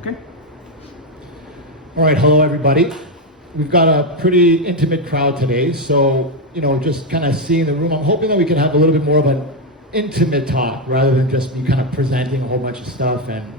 Okay. All right, hello everybody. We've got a pretty intimate crowd today, so, just kind of seeing the room, I'm hoping that we can have a little bit more of an intimate talk rather than just me kind of presenting a whole bunch of stuff and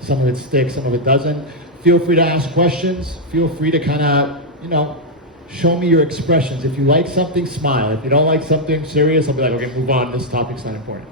some of it sticks, some of it doesn't. Feel free to ask questions. Feel free to kind of, show me your expressions. If you like something, smile. If you don't like something serious, I'll be like, okay, move on. This topic's not important.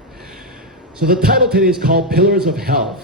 So the title today is called Pillars of Health.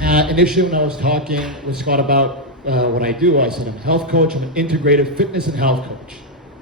Initially, when I was talking with Scott about what I do, I said I'm a health coach. I'm an integrative fitness and health coach.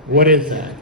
What is that?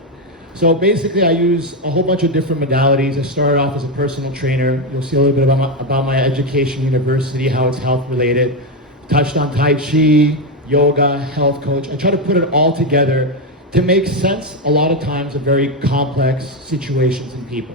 So basically, I use a whole bunch of different modalities. I started off as a personal trainer. You'll see a little bit about my education, university, how it's health related. Touched on Tai Chi, yoga, health coach. I try to put it all together to make sense a lot of times of very complex situations in people.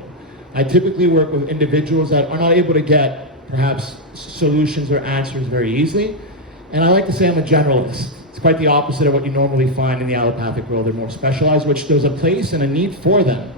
I typically work with individuals that are not able to get perhaps solutions or answers very easily. And I like to say I'm a generalist. It's quite the opposite of what you normally find in the allopathic world. They're more specialized, which there's a place and a need for them.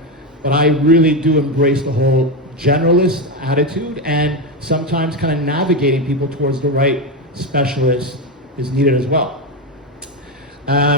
But I really do embrace the whole generalist attitude, and sometimes kind of navigating people towards the right specialist is needed as well.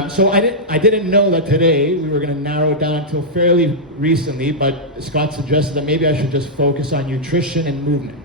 So I didn't know that today we were going to narrow it down until fairly recently, but Scott suggested that maybe I should just focus on nutrition and movement.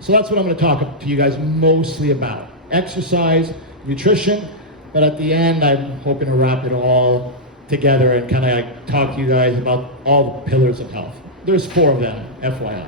So that's what I'm going to talk to you guys mostly about. Exercise, nutrition, but at the end I'm hoping to wrap it all together and kind of talk to you guys about all the pillars of health. There's 4 of them, FYI.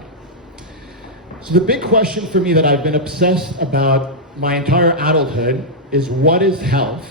So the big question for me that I've been obsessed about my entire adulthood is, what is health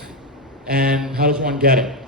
and how does one get it?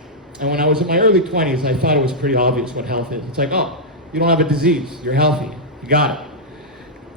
And when I was in my early 20s, I thought it was pretty obvious what health is. It's like, oh, you don't have a disease, you're healthy, you got it.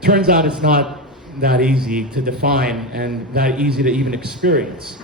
Turns out it's not that easy to define and that easy to even experience.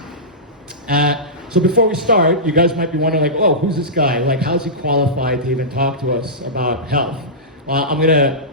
So before we start, you guys might be wondering, like, oh, who's this guy? Like, how's he qualified to even talk to us about health? I'm gonna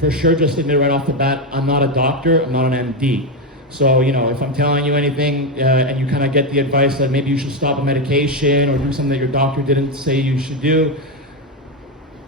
for sure just admit right off the bat, I'm not a doctor, I'm not an MD. So, if I'm telling you anything and you kind of get the advice that maybe you should stop a medication or do something that your doctor didn't say you should do,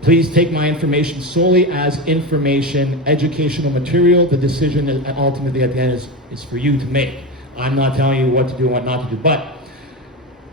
please take my information solely as information, educational material. The decision ultimately at the end is for you to make. I'm not telling you what to do and what not to do. But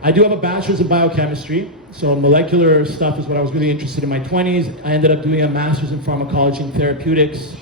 I do have a bachelor's of biochemistry, so molecular stuff is what I was really interested in my 20s. I ended up doing a master's in pharmacology and therapeutics,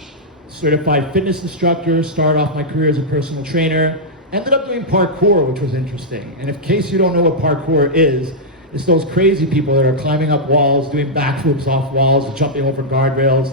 certified fitness instructor, started off my career as a personal trainer, ended up doing parkour, which was interesting. And in case you don't know what parkour is, it's those crazy people that are climbing up walls, doing backflips off walls, jumping over guardrails.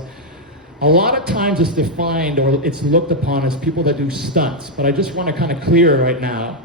A lot of times it's defined or it's looked upon as people that do stunts, but I just want to kind of clear right now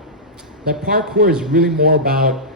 that parkour is really more about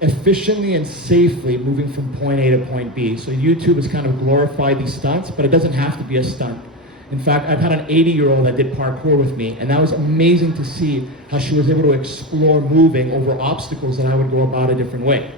efficiently and safely moving from point A to point B. So YouTube has kind of glorified these stunts, but it doesn't have to be a stunt. In fact, I've had an 80-year-old that did parkour with me, and that was amazing to see how she was able to explore moving over obstacles that I would go about a different way.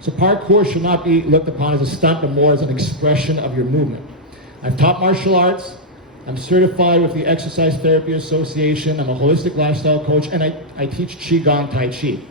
So parkour should not be looked upon as a stunt, but more as an expression of your movement. I've taught martial arts. I'm certified with the Exercise Therapy Association. I'm a holistic lifestyle coach, and I teach Qigong Tai Chi.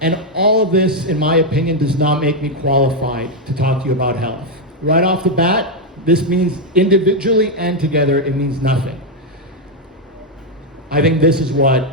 And all of this, in my opinion, does not make me qualified to talk to you about health. Right off the bat, this means individually and together, it means nothing. I think this is what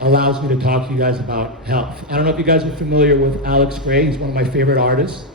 allows me to talk to you guys about health. I don't know if you guys are familiar with Alex Gray. He's one of my favorite artists.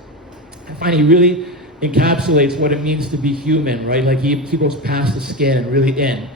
I find he really encapsulates what it means to be human, right? Like he goes past the skin and really in.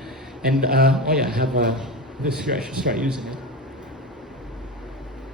And, oh yeah, I have this here, I should start using it.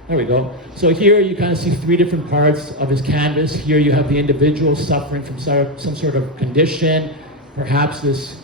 There we go. So here you kind of see 3 different parts of his canvas. Here you have the individual suffering from some sort of condition. Perhaps this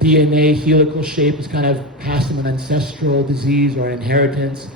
DNA helical shape is kind of passed him an ancestral disease or an inheritance.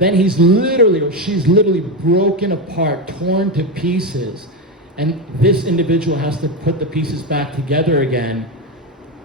Then he's literally, or she's literally broken apart, torn to pieces. And this individual has to put the pieces back together again.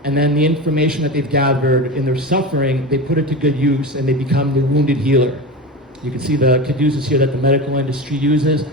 And then the information that they've gathered in their suffering, they put it to good use and they become the wounded healer. You can see the caduceus here that the medical industry uses.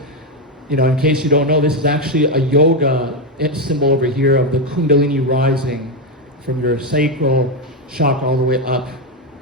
In case you don't know, this is actually a yoga symbol over here of the Kundalini rising from your sacral chakra all the way up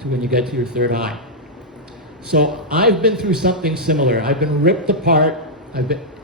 to when you get to your third eye. So I've been through something similar. I've been ripped apart.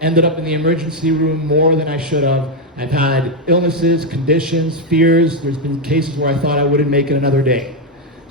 Ended up in the emergency room more than I should have. I've had illnesses, conditions, fears. There's been cases where I thought I wouldn't make it another day.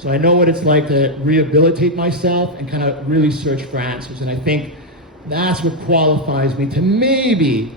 So I know what it's like to rehabilitate myself and kind of really search for answers. And I think that's what qualifies me to maybe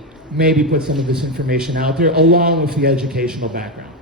put some of this information out there along with the educational background.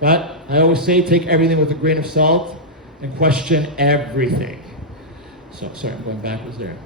But I always say take everything with a grain of salt and question everything. So, sorry, I'm going backwards there.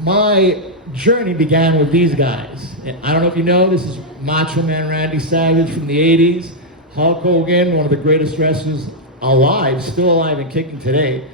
My journey began with these guys. And I don't know if you know, this is Macho Man Randy Savage from the 80s, Hulk Hogan, one of the greatest wrestlers alive, still alive and kicking today.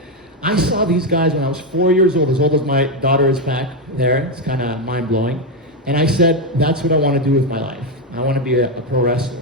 I saw these guys when I was 4 years old as my daughter is back there. It's kind of mind-blowing. And I said, that's what I want to do with my life. I want to be a pro wrestler.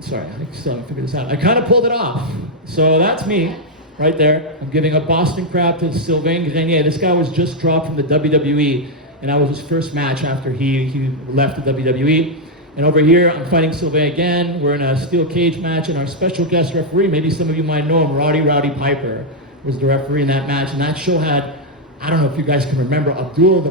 Sorry, I still haven't figured this out. I kind of pulled it off. So that's me, right there. I'm giving a Boston crab to Sylvain Grenier. This guy was just dropped from the WWE, and I was his first match after he left the WWE. And over here, I'm fighting Sylvain again. We're in a steel cage match, and our special guest referee, maybe some of you might know him, Rowdy Piper, was the referee in that match. And that show had, I don't know if you guys can remember, Abdul the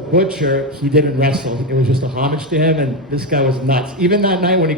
Butcher. He didn't wrestle. It was just a homage to him, and this guy was nuts. Even that night when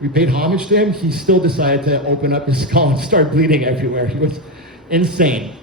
we paid homage to him, he still decided to open up his skull and start bleeding everywhere. He was insane.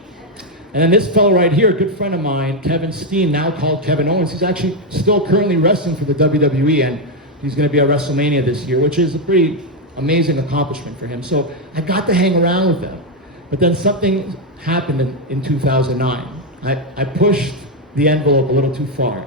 And then this fellow right here, a good friend of mine, Kevin Steen, now called Kevin Owens, he's actually still currently wrestling for the WWE, and he's going to be at WrestleMania this year, which is a pretty amazing accomplishment for him. So I got to hang around with them. But then something happened in 2009. I pushed the envelope a little too far.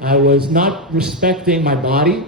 I was not respecting my body.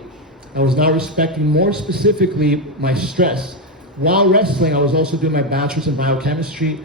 I was not respecting, more specifically, my stress. While wrestling, I was also doing my bachelor's in biochemistry,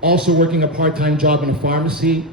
also working a part-time job in a pharmacy.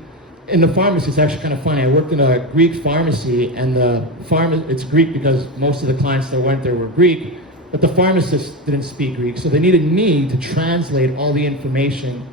In the pharmacy, it's actually kind of funny. I worked in a Greek pharmacy, and it's Greek because most of the clients that went there were Greek, but the pharmacists didn't speak Greek, so they needed me to translate all the information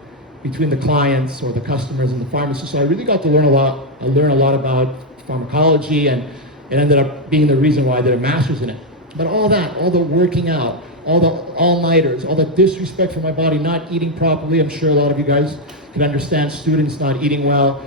between the clients or the customers and the pharmacy. So I really got to learn a lot. I learned a lot about pharmacology, and it ended up being the reason why I did a master's in it. But all that, all the working out, all the all-nighters, all the disrespect for my body, not eating properly, I'm sure a lot of you guys can understand students not eating well.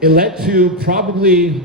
It led to probably,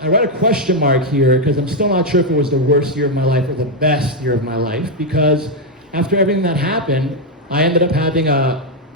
I write a question mark here because I'm still not sure if it was the worst year of my life or the best year of my life, because after everything that happened, I ended up having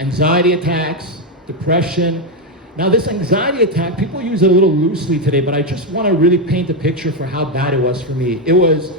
anxiety attacks, depression. Now this anxiety attack, people use it a little loosely today, but I just want to really paint a picture for how bad it was for me. It was,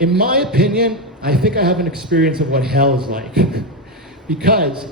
in my opinion, I think I have an experience of what hell is like. Because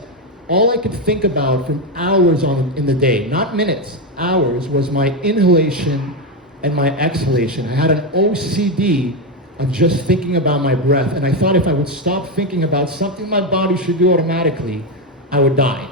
all I could think about from hours in the day, not minutes, hours, was my inhalation and my exhalation. I had an OCD of just thinking about my breath, and I thought if I would stop thinking about something my body should do automatically, I would die.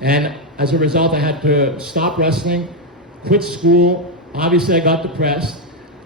And as a result, I had to stop wrestling, quit school. Obviously, I got depressed.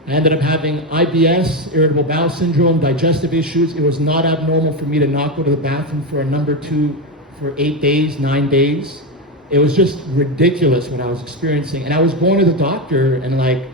I ended up having IBS, irritable bowel syndrome, digestive issues. It was not abnormal for me to not go to the bathroom for a number 2 for 8 days, 9 days. It was just ridiculous what I was experiencing. And I was going to the doctor, and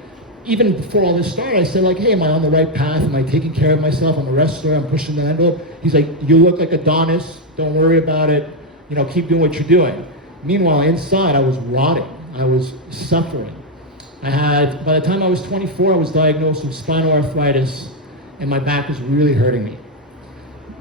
even before all this started, I said hey, am I on the right path? Am I taking care of myself? I'm a wrestler, I'm pushing the envelope. He's like, you look like Adonis, don't worry about it. Keep doing what you're doing. Meanwhile, inside, I was rotting. I was suffering. By the time I was 24, I was diagnosed with spinal arthritis, and my back was really hurting me.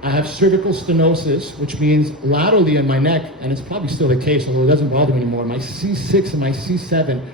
I have cervical stenosis, which means laterally in my neck, and it's probably still the case, although it doesn't bother me anymore, my C6 and my C7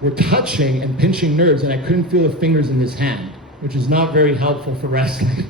were touching and pinching nerves, and I couldn't feel the fingers in this hand, which is not very helpful for wrestling.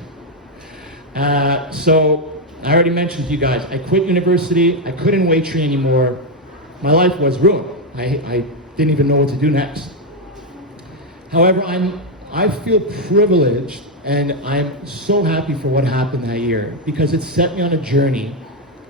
So I already mentioned to you guys, I quit university, I couldn't weight train anymore. My life was ruined. I didn't even know what to do next. However, I feel privileged, and I'm so happy for what happened that year, because it set me on a journey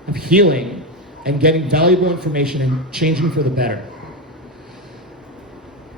of healing and getting valuable information and changing for the better.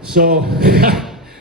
So,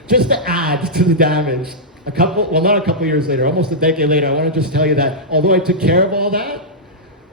just to add to the damage, not a couple years later, almost a decade later, I want to just tell you that although I took care of all that,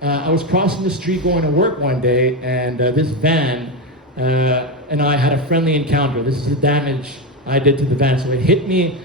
I was crossing the street going to work one day, and this van and I had a friendly encounter. This is the damage I did to the van. So it hit me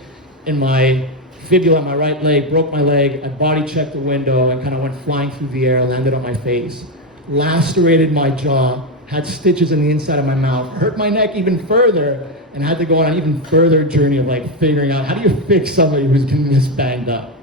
in my fibula, my right leg, broke my leg. I body checked the window and kind of went flying through the air, landed on my face, lacerated my jaw, had stitches in the inside of my mouth, hurt my neck even further, and had to go on an even further journey of figuring out how do you fix somebody who's getting this banged up.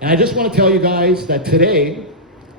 And I just want to tell you guys that today,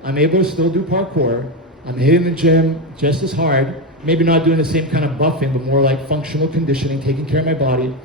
I'm able to still do parkour. I'm hitting the gym just as hard. Maybe not doing the same kind of buffing, but more like functional conditioning, taking care of my body.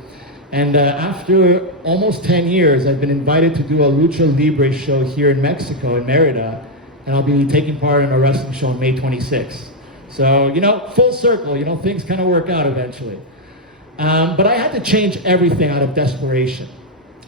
And after almost 10 years, I've been invited to do a Lucha Libre show here in Mexico, in Mérida. And I'll be taking part in a wrestling show on May 26th. So, full circle, things kind of work out eventually. But I had to change everything out of desperation.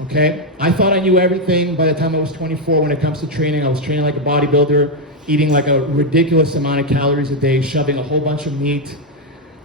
Okay? I thought I knew everything by the time I was 24 when it comes to training. I was training like a bodybuilder, eating like a ridiculous amount of calories a day, shoving a whole bunch of meat.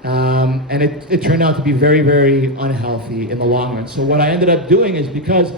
And it turned out to be very, very unhealthy in the long run. So what I ended up doing is, because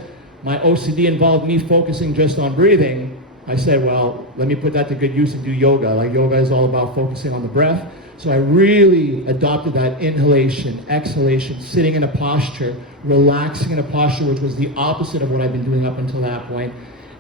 my OCD involved me focusing just on breathing, I said, well, let me put that to good use and do yoga. Like, yoga is all about focusing on the breath. So I really adopted that inhalation, exhalation, sitting in a posture, relaxing in a posture, which was the opposite of what I've been doing up until that point.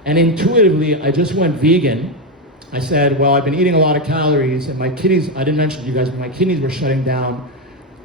And intuitively, I just went vegan. I said, well, I've been eating a lot of calories, and my kidneys, I didn't mention to you guys, but my kidneys were shutting down.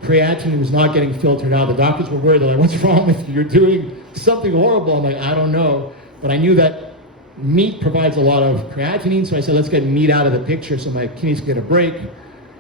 Creatinine was not getting filtered out. The doctors were worried. They're like, what's wrong with you? You're doing something horrible. I'm like, I don't know. But I knew that meat provides a lot of creatinine, so I said, let's get meat out of the picture so my kidneys get a break.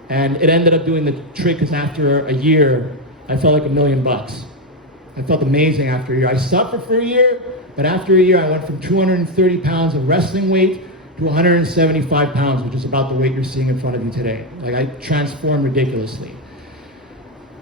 And it ended up doing the trick, because after a year, I felt like $1 million. I felt amazing after a year. I suffered for a year, but after a year, I went from 230 pounds of wrestling weight to 175 pounds, which is about the weight you're seeing in front of you today. Like, I transformed ridiculously.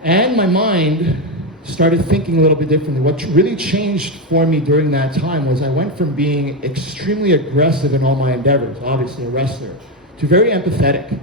And my mind started thinking a little bit differently. What really changed for me during that time was I went from being extremely aggressive in all my endeavors, obviously a wrestler, to very empathetic.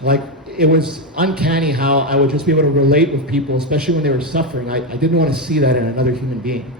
Like, it was uncanny how I would just be able to relate with people, especially when they were suffering. I didn't want to see that in another human being.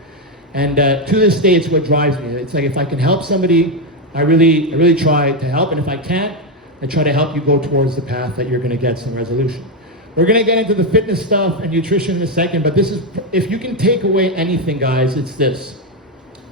And to this day, it's what drives me. It's like, if I can help somebody, I really try to help. And if I can't, I try to help you go towards the path that you're going to get some resolution. We're going to get into the fitness stuff and nutrition in a second, but this is, if you can take away anything, guys, it's this.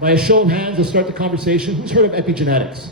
By a show of hands, let's start the conversation. Who's heard of epigenetics?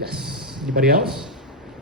Yes. Anybody else?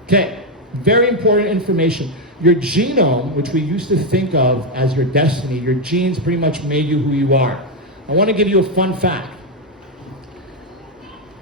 Okay. Very important information. Your genome, which we used to think of as your destiny, your genes pretty much made you who you are. I want to give you a fun fact.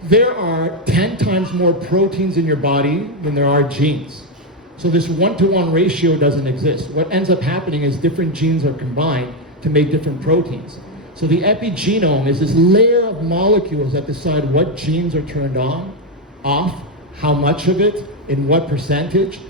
There are 10 times more proteins in your body than there are genes. So this 1-to-1 ratio doesn't exist. What ends up happening is different genes are combined to make different proteins. So the epigenome is this layer of molecules that decide what genes are turned on, off, how much of it, in what percentage.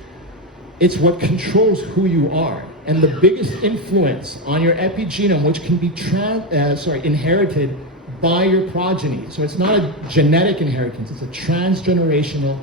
It's what controls who you are. And the biggest influence on your epigenome, which can be inherited by your progeny. So it's not a genetic inheritance, it's a transgenerational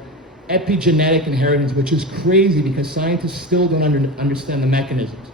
epigenetic inheritance, which is crazy because scientists still don't understand the mechanisms.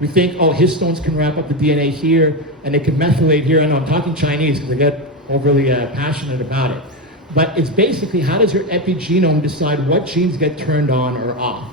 We think, oh, histones can wrap up the DNA here, and they can methylate here. I know I'm talking Chinese because I get overly passionate about it. But it's basically, how does your epigenome decide what genes get turned on or off?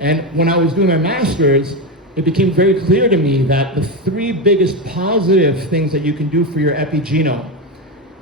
And when I was doing my master's, it became very clear to me that the 3 biggest positive things that you can do for your epigenome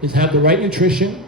is have the right nutrition,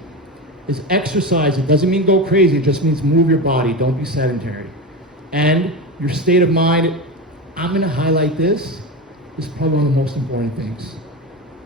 is exercise. It doesn't mean go crazy, it just means move your body, don't be sedentary. And your state of mind, I'm gonna highlight this, is probably one of the most important things.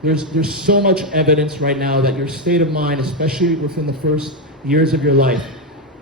There's so much evidence right now that your state of mind, especially within the first years of your life,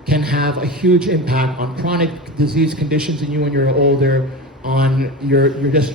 can have a huge impact on chronic disease conditions in you when you're older, on your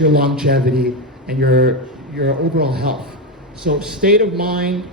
longevity and your overall health. So state of mind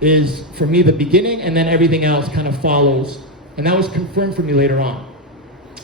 is, for me, the beginning, and then everything else kind of follows. And that was confirmed for me later on.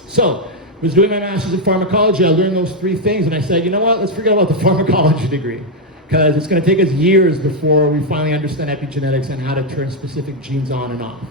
So I was doing my master's in pharmacology. I learned those 3 things, and I said, you know what, let's forget about the pharmacology degree, because it's going to take us years before we finally understand epigenetics and how to turn specific genes on and off.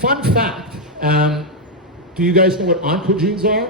Fun fact, do you guys know what oncogenes are?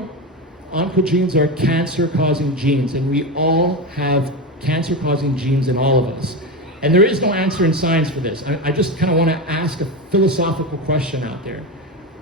Oncogenes are cancer-causing genes, and we all have cancer-causing genes in all of us. And there is no answer in science for this. I just kind of want to ask a philosophical question out there.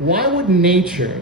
Why would nature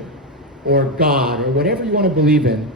or God or whatever you want to believe in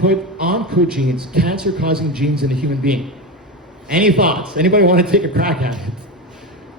put oncogenes, cancer-causing genes, in a human being? Any thoughts? Anybody want to take a crack at it?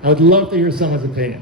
I would love to hear someone's opinion.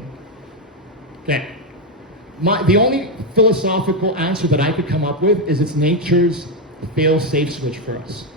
Okay. The only philosophical answer that I could come up with is it's nature's fail-safe switch for us.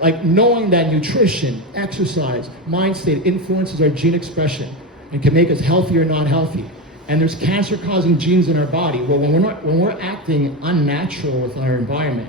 Like knowing that nutrition, exercise, mind state influences our gene expression and can make us healthy or not healthy. And there's cancer-causing genes in our body. Well, when we're acting unnatural with our environment,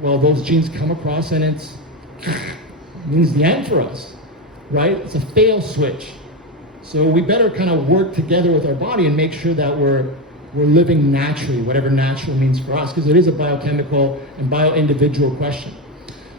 well, those genes come across and it means the end for us, right? It's a fail switch. So we better kind of work together with our body and make sure that we're living naturally, whatever natural means for us, because it is a biochemical and bio-individual question.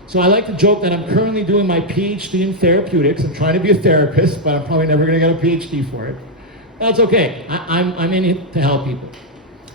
So I like to joke that I'm currently doing my PhD in therapeutics. I'm trying to be a therapist, but I'm probably never going to get a PhD for it. That's okay. I'm in it to help people.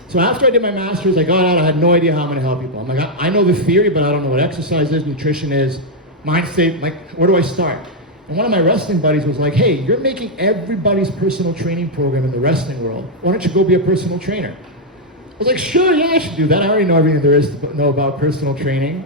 So after I did my master's, I got out. I had no idea how I'm going to help people. I'm like, I know the theory, but I don't know what exercise is, nutrition is, mind state. Like, where do I start? And one of my wrestling buddies was like, hey, you're making everybody's personal training program in the wrestling world. Why don't you go be a personal trainer? I was like, sure, yeah, I should do that. I already know everything there is to know about personal training.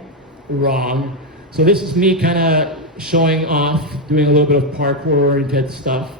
Wrong. So this is me kind of showing off, doing a little bit of parkour-oriented stuff.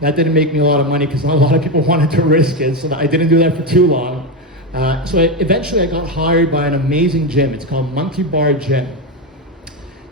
That didn't make me a lot of money because not a lot of people wanted to risk it, so I didn't do that for too long. Eventually I got hired by an amazing gym. It's called Monkey Bar Gym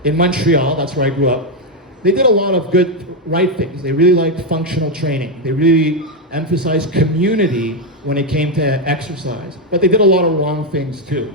in Montreal. That's where I grew up. They did a lot of good, right things. They really liked functional training. They really emphasized community when it came to exercise. But they did a lot of wrong things too.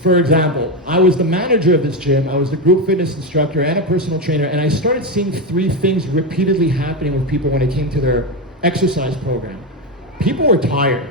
For example, I was the manager of this gym, I was the group fitness instructor and a personal trainer, and I started seeing three things repeatedly happening with people when it came to their exercise program. People were tired.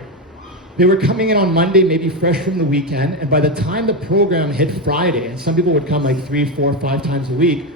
They were coming in on Monday, maybe fresh from the weekend, and by the time the program hit Friday, and some people would come like 3, 4, 5 times a week,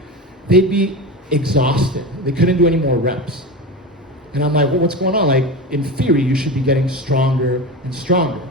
they'd be exhausted. They couldn't do any more reps. And I'm like, well, what's going on? Like, in theory, you should be getting stronger and stronger.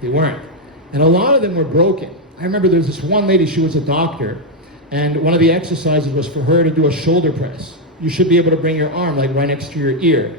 They weren't. And a lot of them were broken. I remember there was this one lady, she was a doctor, and one of the exercises was for her to do a shoulder press. You should be able to bring your arm like right next to your ear.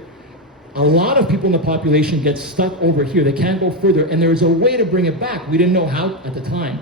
A lot of people in the population get stuck over here. They can't go further, and there's a way to bring it back. We didn't know how at the time,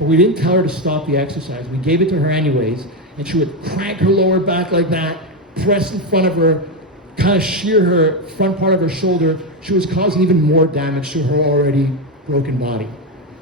but we didn't tell her to stop the exercise. We gave it to her anyways, and she would crank her lower back like that, press in front of her, kind of shear her front part of her shoulder. She was causing even more damage to her already broken body.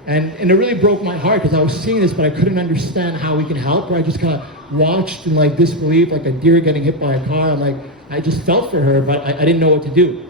And it really broke my heart because I was seeing this, but I couldn't understand how we can help her. I just kind of watched in like disbelief, like a deer getting hit by a car. I'm like, I just felt for her, but I didn't know what to do.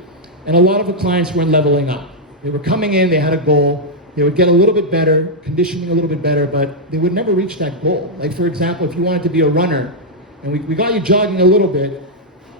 And a lot of the clients weren't leveling up. They were coming in, they had a goal, they would get a little bit better, conditioning a little bit better, but they would never reach that goal. Like for example, if you wanted to be a runner, and we got you jogging a little bit,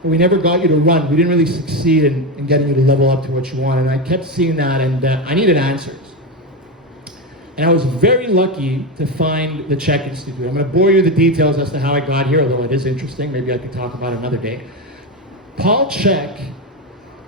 but we never got you to run. We didn't really succeed in getting you to level up to what you wanted. And I kept seeing that, and I needed answers. And I was very lucky to find the Czech Institute. I'm going to bore you with the details as to how I got here, although it is interesting. Maybe I could talk about it another day. Paul Chek,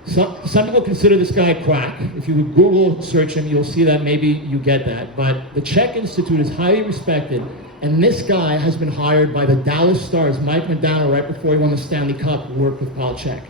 some people consider this guy a quack. If you would Google search him, you'll see that maybe you get that. But the Czech Institute is highly respected, and this guy has been hired by the Dallas Stars. Mike McDowell, right before he won the Stanley Cup, worked with Paul Chek.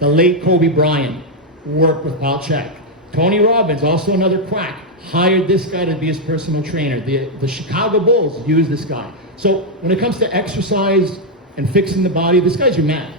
The late Kobe Bryant worked with Paul Chek. Tony Robbins, also another quack, hired this guy to be his personal trainer. The Chicago Bulls used this guy. So when it comes to exercise and fixing the body, this guy's your man.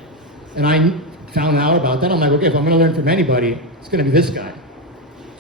And I found out about that. I'm like, okay, if I'm going to learn from anybody, it's going to be this guy.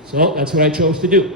So that's what I chose to do.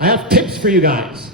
I have tips for you guys.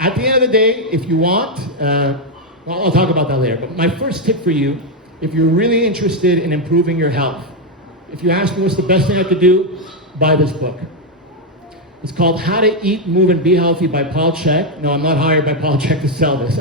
At the end of the day, if you want, I'll talk about that later. But my first tip for you, if you're really interested in improving your health, if you ask me what's the best thing I could do, buy this book. It's called How to Eat, Move, and Be Healthy by Paul Chek. No, I'm not hired by Paul Chek to sell this.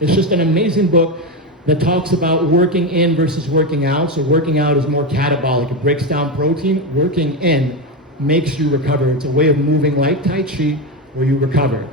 It's just an amazing book that talks about working in versus working out. So working out is more catabolic. It breaks down protein. Working in makes you recover. It's a way of moving like Tai Chi where you recover.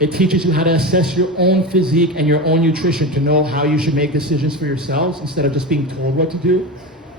It teaches you how to assess your own physique and your own nutrition to know how you should make decisions for yourselves instead of just being told what to do.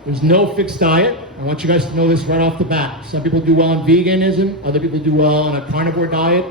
There's no fixed diet. I want you guys to know this right off the bat. Some people do well on veganism. Other people do well on a carnivore diet.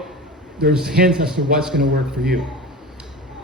There's hints as to what's going to work for you.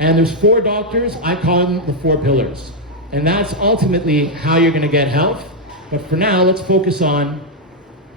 And there's 4 doctors. I call them the 4 pillars. And that's ultimately how you're going to get health. But for now, let's focus on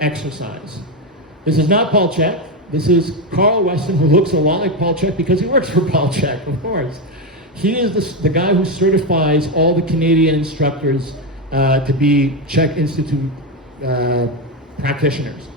exercise. This is not Paul Chek. This is Carl Weston, who looks a lot like Paul Chek because he works for Paul Chek, of course. He is the guy who certifies all the Canadian instructors to be Czech Institute practitioners.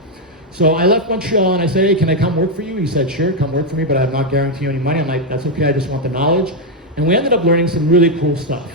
So I left Montreal and I said, hey, can I come work for you? He said, sure, come work for me, but I'm not guaranteeing you any money. I'm like, that's okay, I just want the knowledge. And we ended up learning some really cool stuff.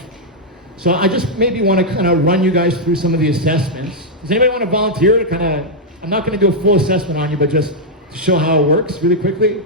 So I just maybe want to kind of run you guys through some of the assessments. Does anybody want to volunteer to kind of, I'm not going to do a full assessment on you, but just to show how it works really quickly?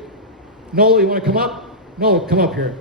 Noel, you want to come up? Noel, come up here.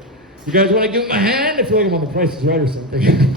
You guys want to give him a hand? I feel like I'm on The Price is Right or something.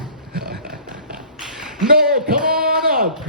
Noel, come on up.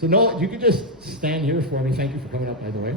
So Noel, you could just stand here for me. Thank you for coming up, by the way.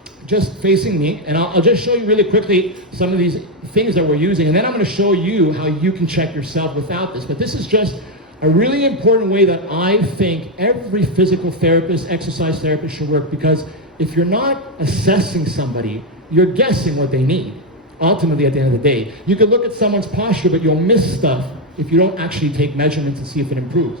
Just facing me, and I'll just show you really quickly some of these things that we're using, and then I'm going to show you how you can check yourself without this. But this is just a really important way that I think every physical therapist, exercise therapist should work, because if you're not assessing somebody, you're guessing what they need. Ultimately, at the end of the day, you could look at someone's posture, but you'll miss stuff if you don't actually take measurements and see if it improves.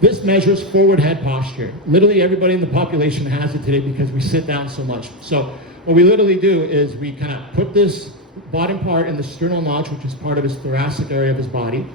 This measures forward head posture. Literally everybody in the population has it today because we sit down so much. So what we literally do is we kind of put this bottom part in the sternal notch, which is part of his thoracic area of his body,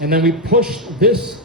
and then we push this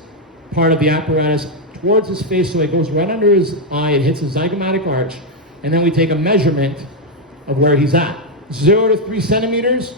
part of the apparatus towards his face so it goes right under his eye, it hits his zygomatic arch, and then we take a measurement of where he's at. 0 to 3 centimeters,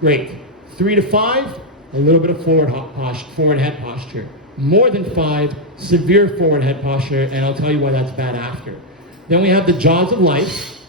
great. 3 to 5, a little bit of forward head posture. More than 5, severe forward head posture, and I'll tell you why that's bad after. Then we have the jaws of life.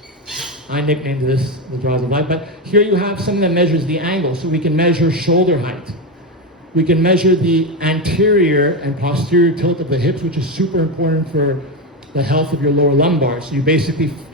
I nicknamed this the jaws of life, but here you have something that measures the angle, so we can measure shoulder height. We can measure the anterior and posterior tilt of the hips, which is super important for the health of your lower lumbar. So you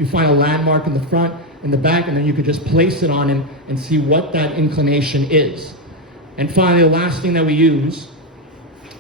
find a landmark in the front, in the back, and then you could just place it on him and see what that inclination is. And finally, the last thing that we use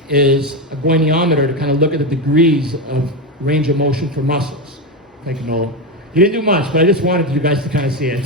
is a goniometer to kind of look at the degrees of range of motion for muscles. Thank you, Noel. You didn't do much, but I just wanted you guys to kind of see it.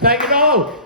Thank you, Noel.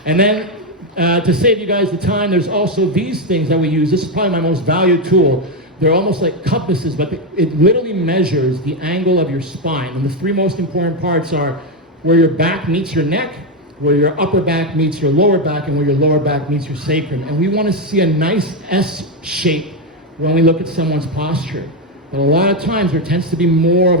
And then to save you guys the time, there's also these things that we use. This is probably my most valued tool. They're almost like compasses, but it literally measures the angle of your spine. And the 3 most important parts are where your back meets your neck, where your upper back meets your lower back, and where your lower back meets your sacrum. And we want to see a nice S shape when we look at someone's posture. But a lot of times there tends to be more of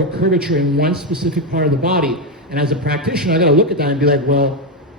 a curvature in one specific part of the body. And as a practitioner, I got to look at that and be like, well,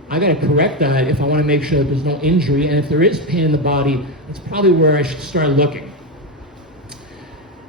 I got to correct that if I want to make sure that there's no injury. And if there is pain in the body, that's probably where I should start looking.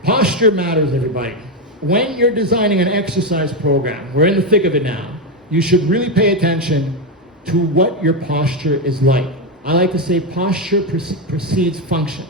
Posture matters, everybody. When you're designing an exercise program, we're in the thick of it now, you should really pay attention to what your posture is like. I like to say posture precedes function.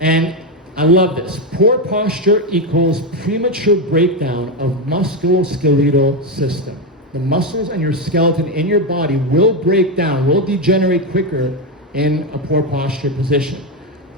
And I love this. Poor posture equals premature breakdown of musculoskeletal system. The muscles and your skeleton in your body will break down, will degenerate quicker in a poor posture position.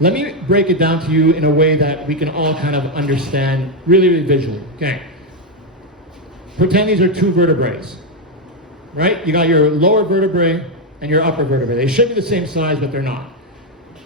Let me break it down to you in a way that we can all kind of understand really, really visually. Okay. Pretend these are 2 vertebrae, right? You got your lower vertebrae and your upper vertebrae. They should be the same size, but they're not.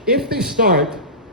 If they start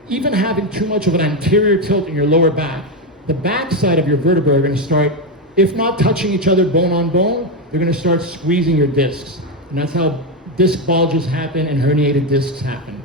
even having too much of an anterior tilt in your lower back, the back side of your vertebrae are going to start, if not touching each other bone on bone, they're going to start squeezing your discs. And that's how disc bulges happen and herniated discs happen.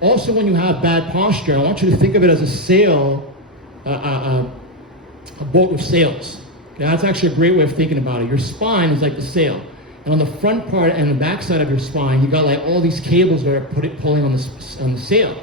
Also, when you have bad posture, I want you to think of it as a sail, a boat with sails. Okay, that's actually a great way of thinking about it. Your spine is like the sail. And on the front part and the back side of your spine, you got like all these cables that are pulling on the sail,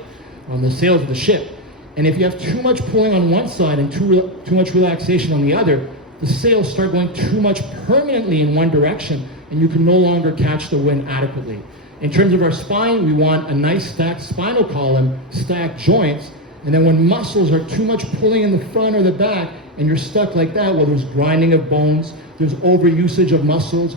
on the sails of the ship. And if you have too much pulling on one side and too much relaxation on the other, the sails start going too much permanently in one direction, and you can no longer catch the wind adequately. In terms of our spine, we want a nice stacked spinal column, stacked joints, and then when muscles are too much pulling in the front or the back, and you're stuck like that, well, there's grinding of bones, there's overusage of muscles,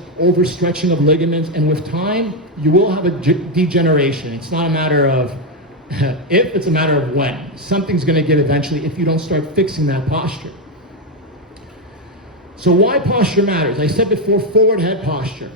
overstretching of ligaments, and with time, you will have a degeneration. It's not a matter of if, it's a matter of when. Something's going to give eventually if you don't start fixing that posture. So why posture matters? I said before, forward head posture.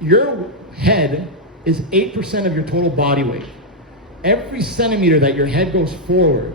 Your head is 8% of your total body weight. Every centimeter that your head goes forward,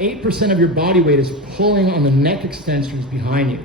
8% of your body weight is pulling on the neck extensors behind you.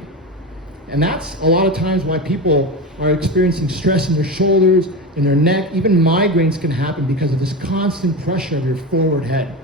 And that's a lot of times why people are experiencing stress in their shoulders, in their neck. Even migraines can happen because of this constant pressure of your forward head.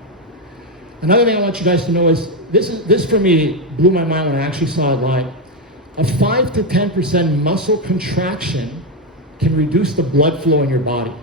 Another thing I want you guys to know is this for me blew my mind when I actually saw it live. A 5 to 10% muscle contraction can reduce the blood flow in your body.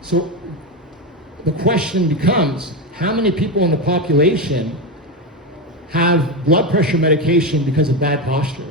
So the question becomes, how many people in the population have blood pressure medication because of bad posture?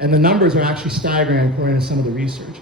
And the numbers are actually staggering according to some of the research.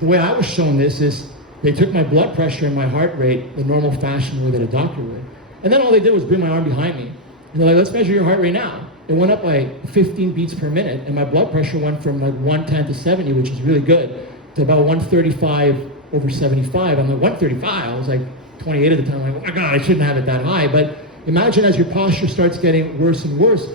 The way I was shown this is they took my blood pressure and my heart rate the normal fashion way that a doctor would. And then all they did was bring my arm behind me. And they're like, let's measure your heart rate now. It went up by 15 beats per minute, and my blood pressure went from like 110 to 70, which is really good, to about 135 over 75. I'm like, 135? I was like 28 at the time. I'm like, oh my God, I shouldn't have it that high. But imagine as your posture starts getting worse and worse,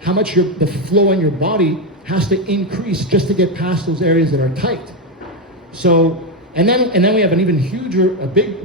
how much the flow in your body has to increase just to get past those areas that are tight. So, and then we have an even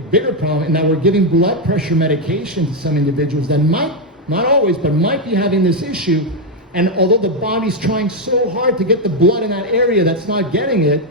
bigger problem in that we're giving blood pressure medication to some individuals that might, not always, but might be having this issue. And although the body's trying so hard to get the blood in that area that's not getting it,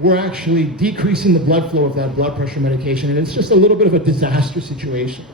we're actually decreasing the blood flow of that blood pressure medication. And it's just a little bit of a disaster situation.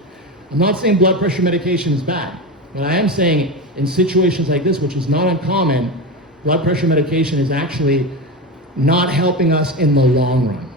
I'm not saying blood pressure medication is bad, but I am saying in situations like this, which is not uncommon, blood pressure medication is actually not helping us in the long run.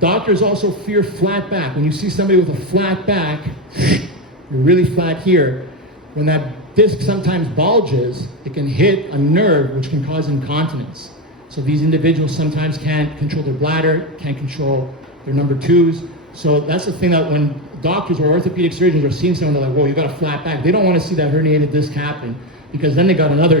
Doctors also fear flat back. When you see somebody with a flat back, you're really flat here, when that disc sometimes bulges, it can hit a nerve which can cause incontinence. So these individuals sometimes can't control their bladder, can't control their number twos. So that's the thing that when doctors or orthopedic surgeons are seeing someone, they're like, whoa, you got a flat back. They don't want to see that herniated disc happen, because then they got another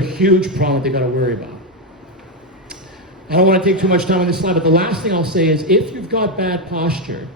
huge problem that they got to worry about. I don't want to take too much time on this slide, but the last thing I'll say is if you've got bad posture,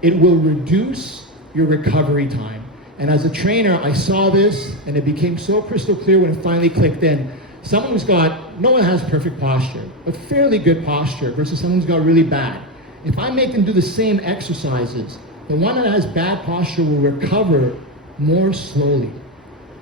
it will reduce your recovery time. And as a trainer, I saw this, and it became so crystal clear when it finally clicked in. Someone who's got, no one has perfect posture, but fairly good posture versus someone who's got really bad. If I make them do the same exercises, the one that has bad posture will recover more slowly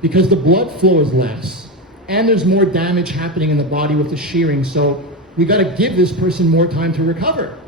because the blood flow is less and there's more damage happening in the body with the shearing. So we got to give this person more time to recover.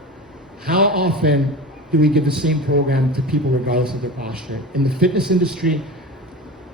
How often do we give the same program to people regardless of their posture? In the fitness industry,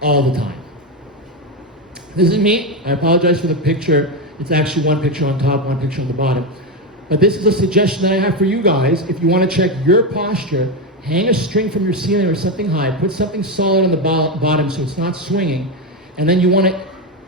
all the time. This is me. I apologize for the picture. It's actually one picture on top, one picture on the bottom. But this is a suggestion that I have for you guys. If you want to check your posture, hang a string from your ceiling or something high, put something solid on the bottom so it's not swinging, and then you want to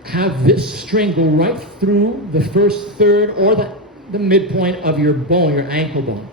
have this string go right through the first third or the midpoint of your bone, your ankle bone.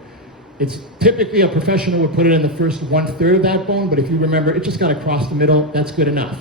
It's typically a professional would put it in the first 1/3 of that bone, but if you remember, it just got to cross the middle. That's good enough.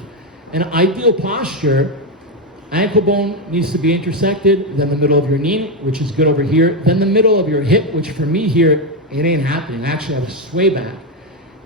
An ideal posture, ankle bone needs to be intersected, then the middle of your knee, which is good over here, then the middle of your hip, which for me here, it ain't happening. I actually have a sway back.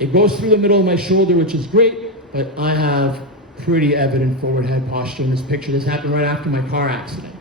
It goes through the middle of my shoulder, which is great, but I have pretty evident forward head posture in this picture. This happened right after my car accident.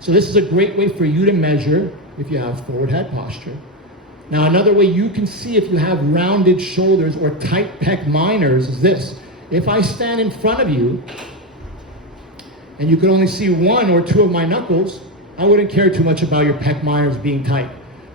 So this is a great way for you to measure if you have forward head posture. Now another way you can see if you have rounded shoulders or tight pec minors is this. If I stand in front of you and you can only see 1 or 2 of my knuckles, I wouldn't care too much about your pec minors being tight.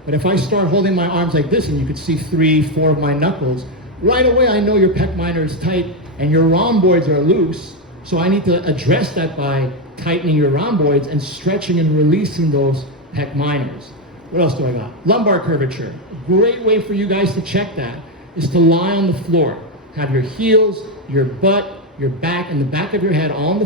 But if I start holding my arms like this and you could see 3, 4 of my knuckles, right away I know your pec minor is tight and your rhomboids are loose. So I need to address that by tightening your rhomboids and stretching and releasing those pec minors. What else do I got? Lumbar curvature. Great way for you guys to check that is to lie on the floor. Have your heels, your butt, your back, and the back of your head all on the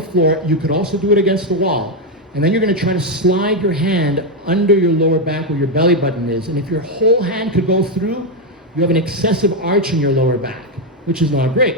floor. You could also do it against the wall. And then you're going to try to slide your hand under your lower back where your belly button is. And if your whole hand could go through, you have an excessive arch in your lower back, which is not great.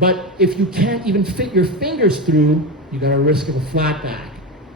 But if you can't even fit your fingers through, you got a risk of a flat back.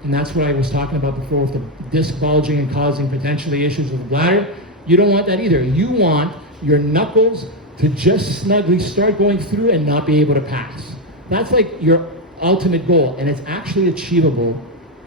And that's what I was talking about before with the disc bulging and causing potentially issues with the bladder. You don't want that either. You want your knuckles to just snugly start going through and not be able to pass. That's like your ultimate goal, and it's actually achievable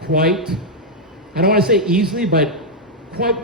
quite, I don't want to say easily, but quite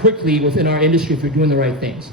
quickly within our industry if you're doing the right things.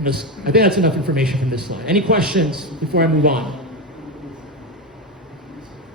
I think that's enough information from this slide. Any questions before I move on?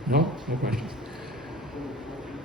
No? No questions.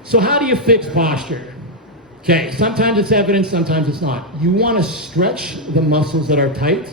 So how do you fix posture? Okay, sometimes it's evident, sometimes it's not. You want to stretch the muscles that are tight,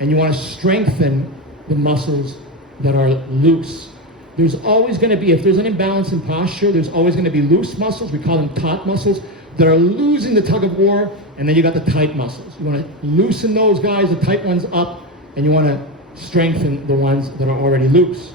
and you want to strengthen the muscles that are loose. There's always going to be, if there's an imbalance in posture, there's always going to be loose muscles, we call them taut muscles, that are losing the tug of war, and then you got the tight muscles. You want to loosen those guys, the tight ones up, and you want to strengthen the ones that are already loose.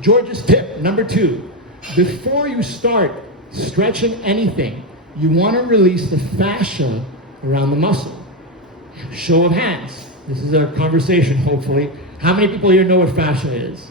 George's tip, number 2, before you start stretching anything, you want to release the fascia around the muscle. Show of hands. This is a conversation, hopefully. How many people here know what fascia is?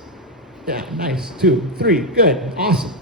Yeah, nice. 2, 3, good, awesome.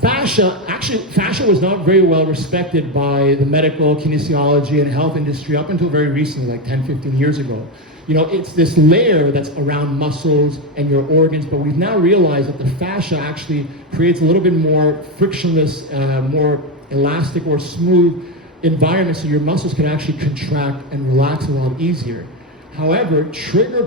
Fascia was not very well respected by the medical, kinesiology, and health industry up until very recently, like 10, 15 years ago. You know, it's this layer that's around muscles and your organs, but we've now realized that the fascia actually creates a little bit more frictionless, more elastic or smooth environment so your muscles can actually contract and relax a lot easier. However, trigger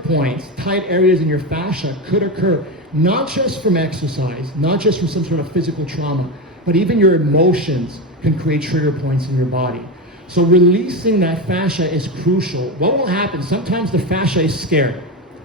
points, tight areas in your fascia could occur not just from exercise, not just from some sort of physical trauma, but even your emotions can create trigger points in your body. So releasing that fascia is crucial. What will happen? Sometimes the fascia is scared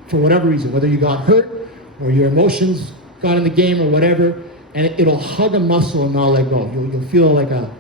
for whatever reason, whether you got hurt or your emotions got in the game or whatever, and it'll hug a muscle and not let go. You'll feel like a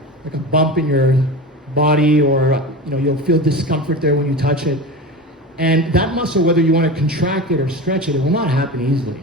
bump in your body, or you'll feel discomfort there when you touch it. And that muscle, whether you want to contract it or stretch it, it will not happen easily.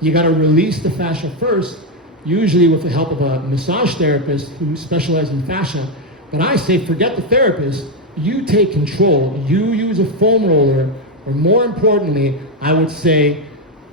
You got to release the fascia first, usually with the help of a massage therapist who specializes in fascia. But I say, forget the therapist, you take control. You use a foam roller, or more importantly, I would say,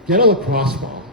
get a lacrosse ball.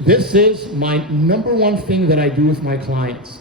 This is my number 1 thing that I do with my clients.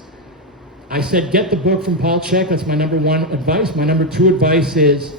I said, get the book from Paul Chek. That's my number 1 advice. My number 2 advice is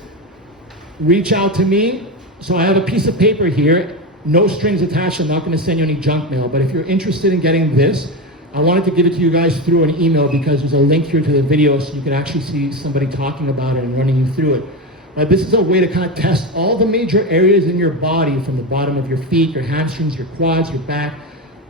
reach out to me. So I have a piece of paper here, no strings attached. I'm not going to send you any junk mail. But if you're interested in getting this, I wanted to give it to you guys through an email because there's a link here to the video so you can actually see somebody talking about it and running you through it. This is a way to kind of test all the major areas in your body, from the bottom of your feet, your hamstrings, your quads, your back.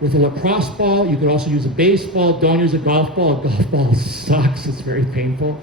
With a lacrosse ball, you could also use a baseball. Don't use a golf ball. A golf ball sucks. It's very painful.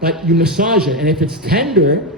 But you massage it. And if it's tender,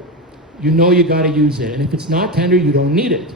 you know you got to use it. And if it's not tender, you don't need it.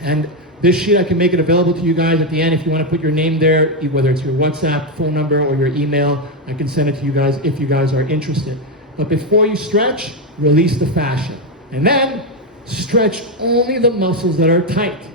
And this sheet, I can make it available to you guys at the end if you want to put your name there, whether it's your WhatsApp, phone number, or your email. I can send it to you guys if you guys are interested. But before you stretch, release the fascia. And then stretch only the muscles that are tight.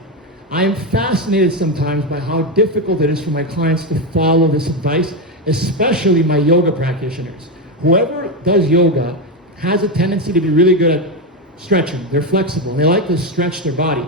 I am fascinated sometimes by how difficult it is for my clients to follow this advice, especially my yoga practitioners. Whoever does yoga has a tendency to be really good at stretching. They're flexible. They like to stretch their body.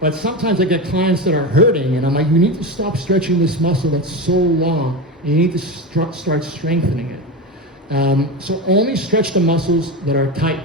But sometimes I get clients that are hurting, and I'm like, you need to stop stretching this muscle that's so long. You need to start strengthening it. So only stretch the muscles that are tight.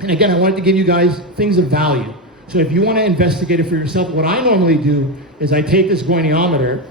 And again, I wanted to give you guys things of value. So if you want to investigate it for yourself, what I normally do is I take this goniometer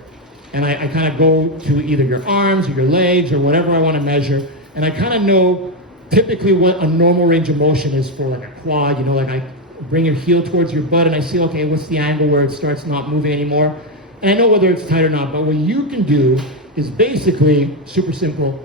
and I kind of go to either your arms or your legs or whatever I want to measure, and I kind of know typically what a normal range of motion is for like a quad. Like I bring your heel towards your butt and I see, okay, what's the angle where it starts not moving anymore? And I know whether it's tight or not, but what you can do is basically super simple.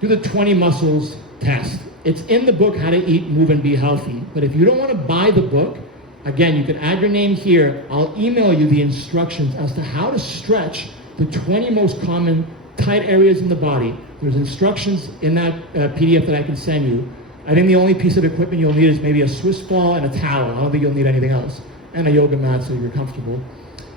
Do the 20 muscles test. It's in the book, How to Eat, Move, and Be Healthy. But if you don't want to buy the book, again, you can add your name here. I'll email you the instructions as to how to stretch the 20 most common tight areas in the body. There's instructions in that PDF that I can send you. I think the only piece of equipment you'll need is maybe a Swiss ball and a towel. I don't think you'll need anything else. And a yoga mat so you're comfortable.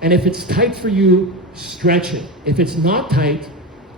And if it's tight for you, stretch it. If it's not tight,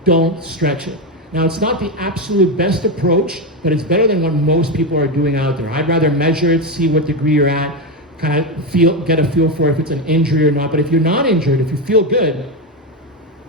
don't stretch it. Now, it's not the absolute best approach, but it's better than what most people are doing out there. I'd rather measure it, see what degree you're at, kind of get a feel for if it's an injury or not. But if you're not injured, if you feel good,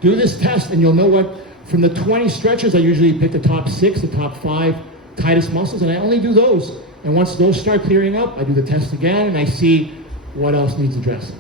do this test and you'll know what, from the 20 stretches, I usually pick the top 6, the top 5 tightest muscles, and I only do those. And once those start clearing up, I do the test again and I see what else needs addressing.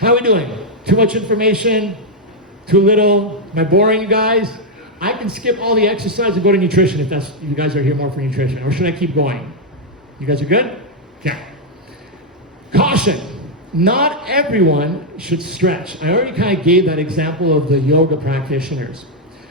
How are we doing? Too much information? Too little? Am I boring you guys? I can skip all the exercise and go to nutrition if that's, you guys are here more for nutrition. Or should I keep going? You guys are good? Okay. Caution. Not everyone should stretch. I already kind of gave that example of the yoga practitioners.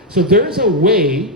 So there's a way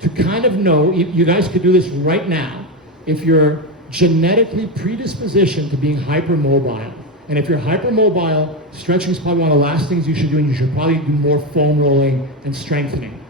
to kind of know, you guys could do this right now. If you're genetically predispositioned to being hypermobile. And if you're hypermobile, stretching is probably one of the last things you should do, and you should probably do more foam rolling and strengthening.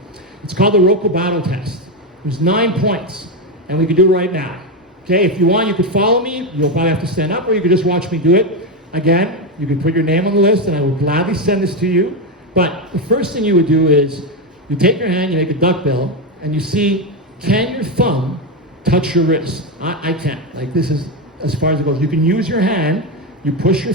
It's called the Rocco Battle Test. There's 9 points, and we can do it right now. Okay, if you want, you could follow me. You'll probably have to stand up, or you could just watch me do it. Again, you could put your name on the list, and I will gladly send this to you. But the first thing you would do is, you take your hand, you make a duckbill, and you see, can your thumb touch your wrist? I can't. Like, this is as far as it goes. You can use your hand, you push your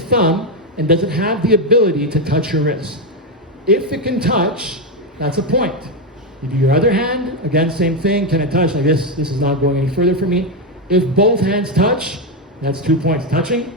thumb, and does it have the ability to touch your wrist? If it can touch, that's a point. You do your other hand, again, same thing. Can it touch? Like this is not going any further for me. If both hands touch, that's 2 points. Touching?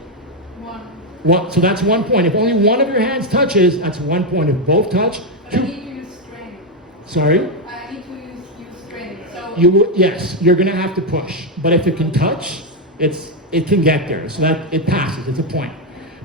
One. So that's 1 point. If only one of your hands touches, that's 1 point. If both touch, but I need to use strength. Sorry? I need to use strength. So Yes, you're going to have to push. But if it can touch, it can get there. So that it passes. It's a point.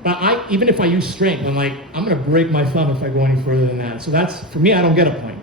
But even if I use strength, I'm like, I'm going to break my thumb if I go any further than that. So that's, for me, I don't get a point.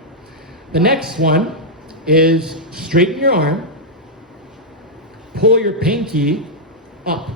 The next one is straighten your arm, pull your pinky up.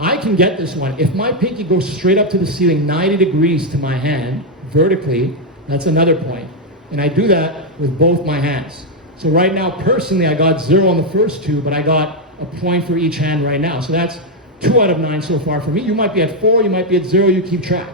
I can get this one. If my pinky goes straight up to the ceiling, 90 degrees to my hand, vertically, that's another point. And I do that with both my hands. So right now, personally, I got 0 on the first 2, but I got a point for each hand right now. So that's 2 out of 9 so far for me. You might be at 4, you might be at 0, you keep track.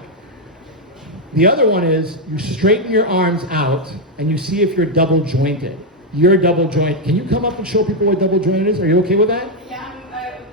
The other one is you straighten your arms out and you see if you're double jointed. You're double jointed. Can you come up and show people what double jointed is? Are you okay with that? Yeah,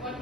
what is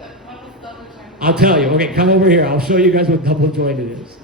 double jointed? I'll tell you. Okay, come over here. I'll show you guys what double jointed is.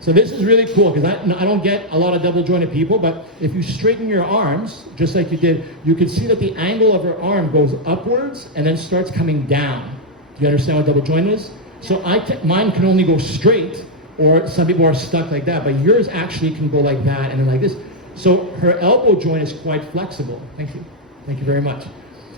So this is really cool because I don't get a lot of double jointed people, but if you straighten your arms, just like you did, you can see that the angle of your arm goes upwards and then starts coming down. Do you understand what double jointed is? So mine can only go straight, or some people are stuck like that, but yours actually can go like that and then like this. So her elbow joint is quite flexible. Thank you. Thank you very much.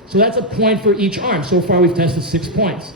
So that's a point for each arm. So far we've tested 6 points.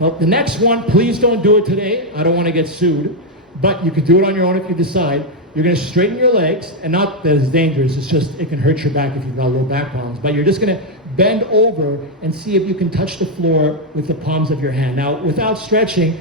Well, the next one, please don't do it today. I don't want to get sued, but you can do it on your own if you decide. You're going to straighten your legs, and not that it's dangerous, it's just it can hurt your back if you've got low back problems, but you're just going to bend over and see if you can touch the floor with the palms of your hand. Now, without stretching,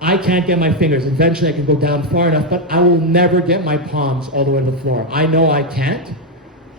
I can't get my fingers. Eventually I can go down far enough, but I will never get my palms all the way to the floor. I know I can't.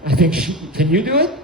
I think can you do it?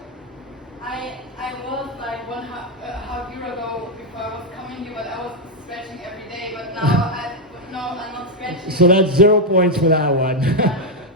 I was like half year ago before I was coming here, but I was stretching every day, but now I'm not stretching. So that's 0 points for that one.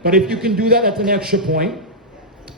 But if you can do that, that's an extra point.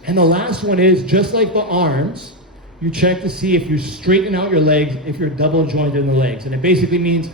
And the last one is, just like the arms, you check to see if you straighten out your legs, if you're double jointed in the legs. And it basically means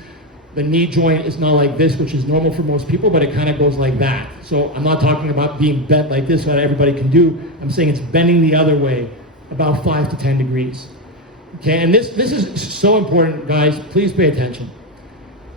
the knee joint is not like this, which is normal for most people, but it kind of goes like that. So I'm not talking about being bent like this, what everybody can do. I'm saying it's bending the other way, about 5 to 10 degrees. Okay, and this is so important, guys. Please pay attention.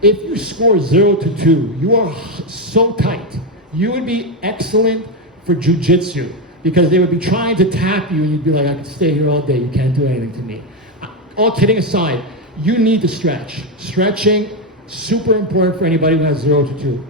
If you score 0 to 2, you are so tight. You would be excellent for jiu-jitsu because they would be trying to tap you and you'd be like, I can stay here all day. You can't do anything to me. All kidding aside, you need to stretch. Stretching, super important for anybody who has 0 to 2.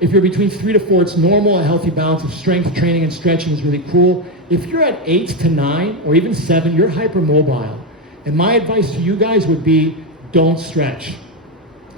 If you're between 3 to 4, it's normal. A healthy balance of strength training and stretching is really cool. If you're at 8 to 9 or even 7, you're hypermobile. And my advice to you guys would be, don't stretch.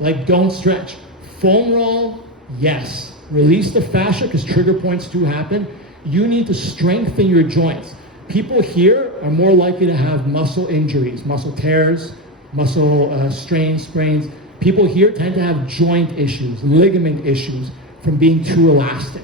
Like, don't stretch. Foam roll, yes. Release the fascia because trigger points do happen. You need to strengthen your joints. People here are more likely to have muscle injuries, muscle tears, muscle strains, sprains. People here tend to have joint issues, ligament issues from being too elastic.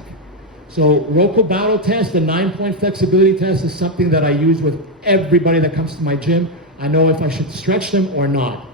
So Rocco Battle test, the 9-point flexibility test, is something that I use with everybody that comes to my gym. I know if I should stretch them or not.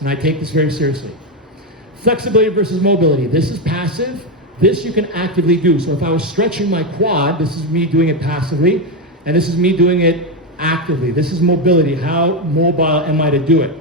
And I take this very seriously. Flexibility versus mobility. This is passive. This you can actively do. So if I was stretching my quad, this is me doing it passively, and this is me doing it actively. This is mobility. How mobile am I to do it?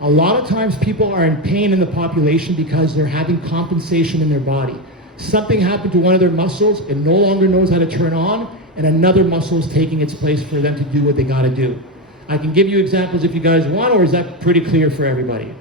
A lot of times people are in pain in the population because they're having compensation in their body. Something happened to one of their muscles, it no longer knows how to turn on, and another muscle is taking its place for them to do what they got to do. I can give you examples if you guys want, or is that pretty clear for everybody?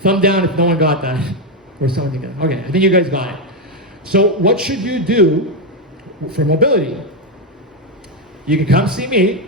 Thumb down if no one got that. Or something. Okay, I think you guys got it. So what should you do for mobility? You can come see me,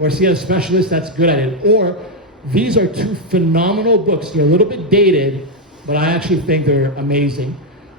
or see a specialist that's good at it, or These are two phenomenal books. They're a little bit dated, but I actually think they're amazing.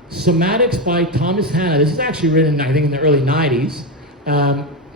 Somatics by Thomas Hanna, this is actually written, I think, in the early 90s,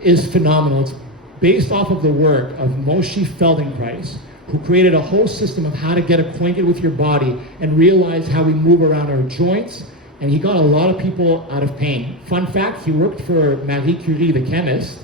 is phenomenal. It's based off of the work of Moshe Feldenkrais, who created a whole system of how to get acquainted with your body and realize how we move around our joints, and he got a lot of people out of pain. Fun fact, he worked for Marie Curie, the chemist.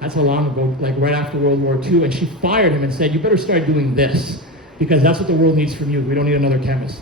That's how long ago, like right after World War II, and she fired him and said, you better start doing this, because that's what the world needs from you. We don't need another chemist.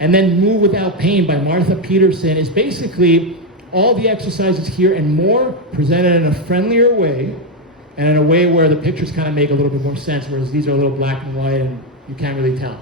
And then Move Without Pain by Martha Peterson is basically all the exercises here and more presented in a friendlier way, and in a way where the pictures kind of make a little bit more sense, whereas these are a little black and white and you can't really tell.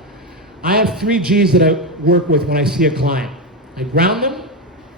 I have 3 G's that I work with when I see a client. I ground them,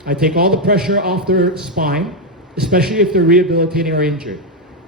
I take all the pressure off their spine, especially if they're rehabilitating or injured.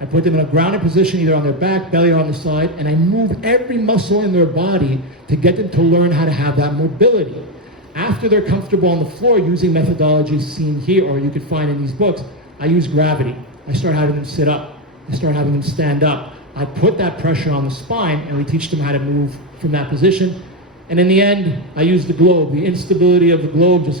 I put them in a grounded position, either on their back, belly, or on the side, and I move every muscle in their body to get them to learn how to have that mobility. After they're comfortable on the floor using methodologies seen here, or you could find in these books, I use gravity. I start having them sit up. I start having them stand up. I put that pressure on the spine, and we teach them how to move from that position. And in the end, I use the globe. The instability of the globe, just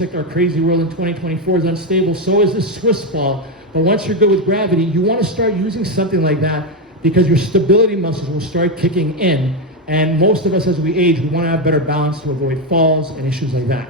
like our crazy world in 2024 is unstable, so is the Swiss ball. But once you're good with gravity, you want to start using something like that because your stability muscles will start kicking in. And most of us, as we age, we want to have better balance to avoid falls and issues like that.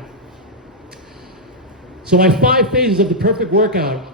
So my 5 phases of the perfect workout.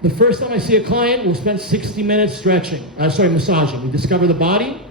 The first time I see a client, we'll spend 60 minutes massaging. We discover the body,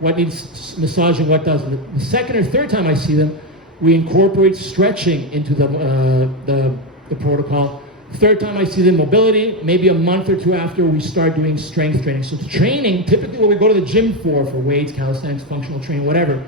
what needs massaging, what doesn't. The second or third time I see them, we incorporate stretching into the protocol. Third time I see them, mobility. Maybe a month or 2 after, we start doing strength training. So training, typically what we go to the gym for weights, calisthenics, functional training, whatever,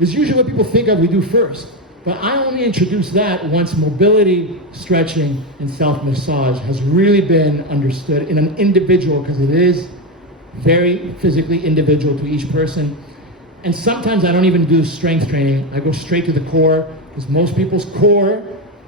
is usually what people think of we do first. But I only introduce that once mobility, stretching, and self-massage has really been understood in an individual, because it is very physically individual to each person. And sometimes I don't even do strength training. I go straight to the core, because most people's core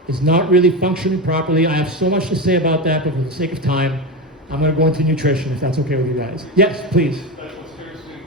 is not really functioning properly. I have so much to say about that, but for the sake of time, I'm going to go into nutrition, if that's okay with you guys. Yes, please.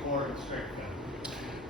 Core and strength.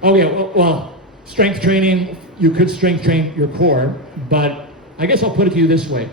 Oh yeah, well, strength training, you could strength train your core, but I guess I'll put it to you this way.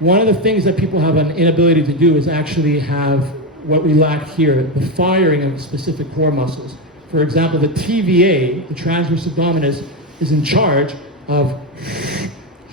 One of the things that people have an inability to do is actually have what we lack here, the firing of specific core muscles. For example, the TVA, the transverse abdominis, is in charge of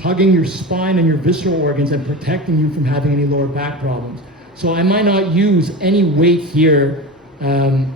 hugging your spine and your visceral organs and protecting you from having any lower back problems. So I might not use any weight here, and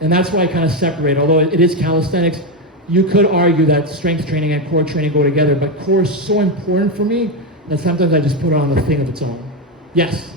that's why I kind of separate. Although it is calisthenics, you could argue that strength training and core training go together, but core is so important for me that sometimes I just put it on the thing of its own. Yes?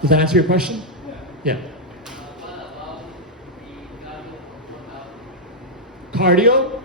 Does that answer your question? Yeah. Cardio?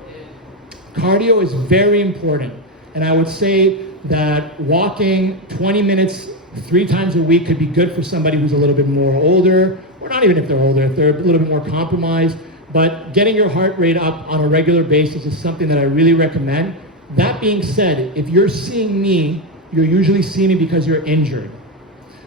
Cardio is very important. And I would say that walking 20 minutes 3 times a week could be good for somebody who's a little bit more older, or not even if they're older, if they're a little bit more compromised. But getting your heart rate up on a regular basis is something that I really recommend. That being said, if you're seeing me, you're usually seeing me because you're injured.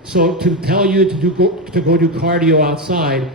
So to tell you to go do cardio outside,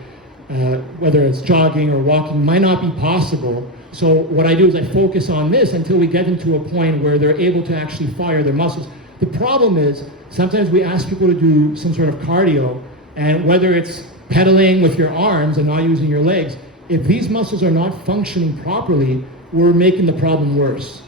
whether it's jogging or walking, might not be possible. So what I do is I focus on this until we get them to a point where they're able to actually fire their muscles. The problem is, sometimes we ask people to do some sort of cardio, and whether it's pedaling with your arms and not using your legs, if these muscles are not functioning properly, we're making the problem worse.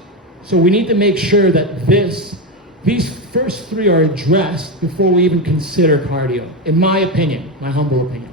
So we need to make sure that these first 3 are addressed before we even consider cardio, in my opinion, my humble opinion.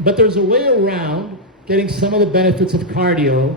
But there's a way around getting some of the benefits of cardio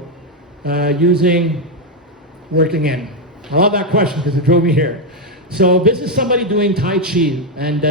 using working in. I love that question because it drove me here. So this is somebody doing Tai Chi, and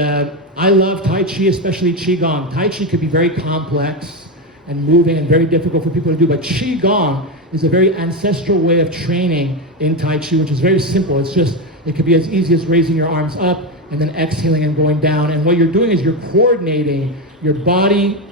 I love Tai Chi, especially Qigong. Tai Chi could be very complex and moving and very difficult for people to do, but Qigong is a very ancestral way of training in Tai Chi, which is very simple. It could be as easy as raising your arms up and then exhaling and going down. And what you're doing is you're coordinating your body,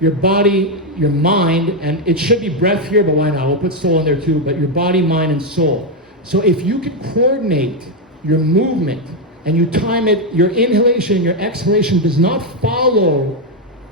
your mind, and it should be breath here, but why not? We'll put soul in there too, but your body, mind, and soul. So if you can coordinate your movement and you time it, your inhalation and your exhalation does not follow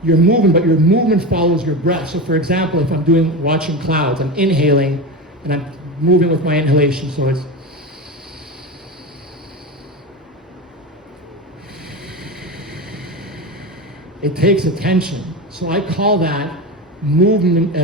you're moving, but your movement follows your breath. So for example, if I'm watching clouds, I'm inhaling and I'm moving with my inhalation. So it's it takes attention. So I call that movement,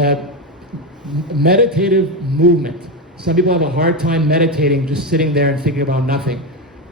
meditative movement. Some people have a hard time meditating, just sitting there and thinking about nothing.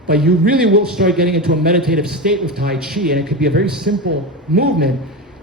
But you really will start getting into a meditative state with Tai Chi, and it could be a very simple movement.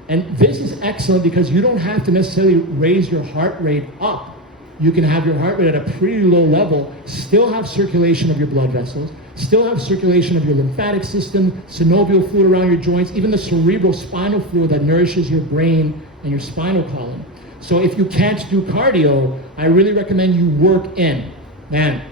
And this is excellent because you don't have to necessarily raise your heart rate up. You can have your heart rate at a pretty low level, still have circulation of your blood vessels, still have circulation of your lymphatic system, synovial fluid around your joints, even the cerebral spinal fluid that nourishes your brain and your spinal column. So if you can't do cardio, I really recommend you work in. Man,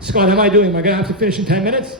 Scott, how am I doing? Am I going to have to finish in 10 minutes?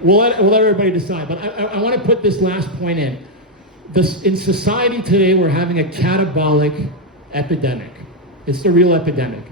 We'll let everybody decide, but I want to put this last point in. In society today, we're having a catabolic epidemic. It's the real epidemic.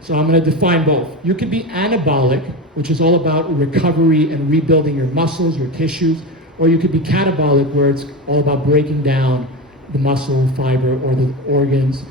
So I'm going to define both. You could be anabolic, which is all about recovery and rebuilding your muscles, your tissues, or you could be catabolic, where it's all about breaking down the muscle fiber or the organs.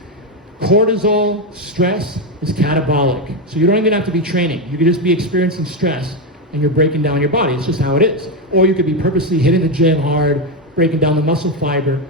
Cortisol, stress, is catabolic. So you don't even have to be training. You could just be experiencing stress and you're breaking down your body. It's just how it is. Or you could be purposely hitting the gym hard, breaking down the muscle fiber,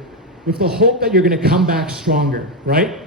with the hope that you're going to come back stronger, right?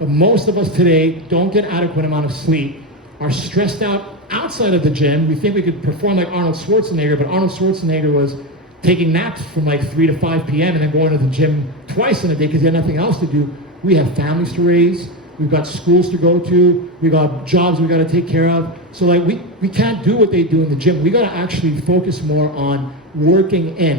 But most of us today don't get adequate amount of sleep, are stressed out outside of the gym. We think we could perform like Arnold Schwarzenegger, but Arnold Schwarzenegger was taking naps from like 3 to 5 p.m. and then going to the gym twice in a day because he had nothing else to do. We have families to raise. We've got schools to go to. We've got jobs we got to take care of. So like we can't do what they do in the gym. We got to actually focus more on working in.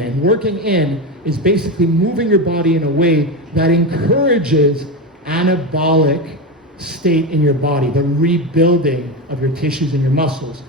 And working in is basically moving your body in a way that encourages anabolic state in your body, the rebuilding of your tissues and your muscles.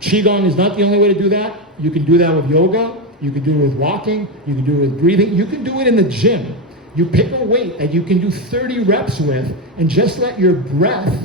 Qigong is not the only way to do that. You can do that with yoga. You can do it with walking. You can do it with breathing. You can do it in the gym. You pick a weight that you can do 30 reps with and just let your breath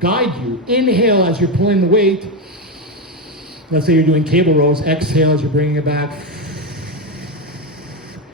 guide you. Inhale as you're pulling the weight. Let's say you're doing cable rows. Exhale as you're bringing it back.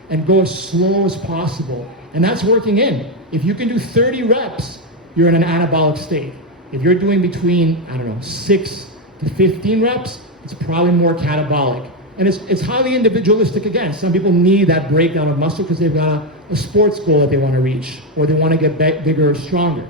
And go as slow as possible. And that's working in. If you can do 30 reps, you're in an anabolic state. If you're doing between, 6 to 15 reps, it's probably more catabolic. And it's highly individualistic again. Some people need that breakdown of muscle because they've got a sports goal that they want to reach, or they want to get bigger or stronger.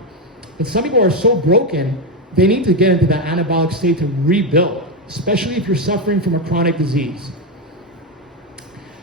But some people are so broken, they need to get into that anabolic state to rebuild, especially if you're suffering from a chronic disease.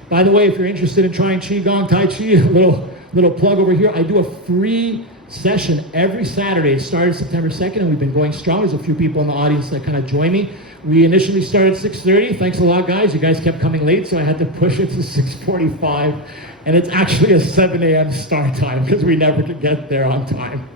By the way, if you're interested in trying Qigong, Tai Chi, a little plug over here, I do a free session every Saturday. It started September 2nd, and we've been going strong. There's a few people in the audience that kind of join me. We initially started at 6:30. Thanks a lot, guys. You guys kept coming late, so I had to push it to 6:45. And it's actually a 7 a.m. start time because we never could get there on time.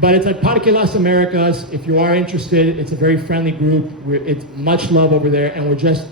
But it's at Parque Las Americas. If you are interested, it's a very friendly group. It's much love over there, and we're just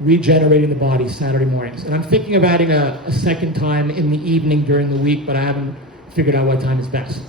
regenerating the body Saturday mornings. And I'm thinking of adding a second time in the evening during the week, but I haven't figured out what time is best.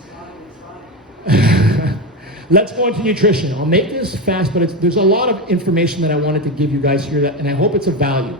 Let's go into nutrition. I'll make this fast, but there's a lot of information that I wanted to give you guys here, and I hope it's of value.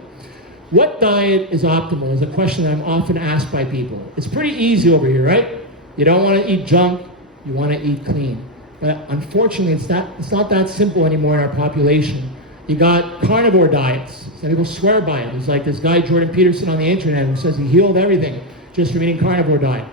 What diet is optimal is a question that I'm often asked by people. It's pretty easy over here, right? You don't want to eat junk, you want to eat clean. But unfortunately, it's not that simple anymore in our population. You got carnivore diets. Some people swear by it. There's like this guy, Jordan Peterson, on the internet who says he healed everything just from eating carnivore diet.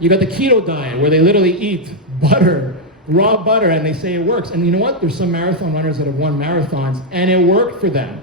You got the keto diet, where they literally eat butter, raw butter, and they say it works. And you know what? There's some marathon runners that have won marathons, and it worked for them.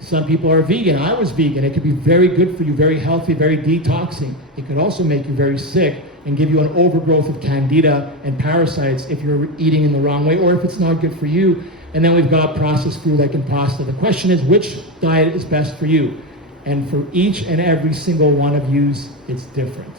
Some people are vegan. I was vegan. It could be very good for you, very healthy, very detoxing. It could also make you very sick and give you an overgrowth of candida and parasites if you're eating in the wrong way, or if it's not good for you. And then we've got processed food like in pasta. The question is, which diet is best for you? And for each and every single one of you, it's different.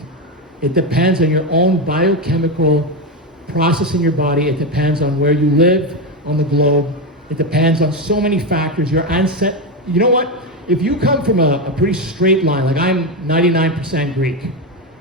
It depends on your own biochemical process in your body. It depends on where you live on the globe. It depends on so many factors. Your ancestors. You know what? If you come from a pretty straight line, like I'm 99% Greek.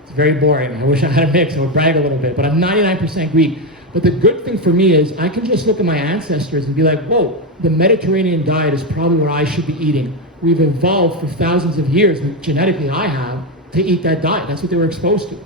It's very boring. I wish I had a mix. I would brag a little bit, but I'm 99% Greek. But the good thing for me is I can just look at my ancestors and be like, whoa, the Mediterranean diet is probably what I should be eating. We've evolved for thousands of years, and genetically I have, to eat that diet. That's what they were exposed to.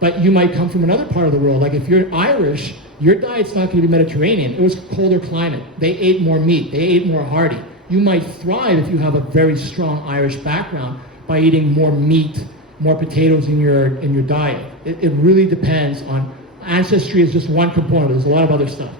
But you might come from another part of the world. Like if you're Irish, your diet's not going to be Mediterranean. It was a colder climate. They ate more meat. They ate more hearty. You might thrive if you have a very strong Irish background by eating more meat, more potatoes in your diet. It really depends on, ancestry is just one component. There's a lot of other stuff.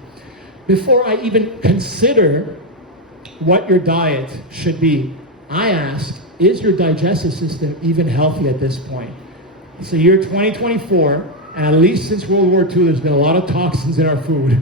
Before I even consider what your diet should be, I ask, is your digestive system even healthy at this point? It's the year 2024, and at least since World War II, there's been a lot of toxins in our food.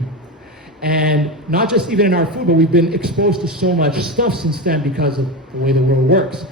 And not just even in our food, but we've been exposed to so much stuff since then because of the way the world works.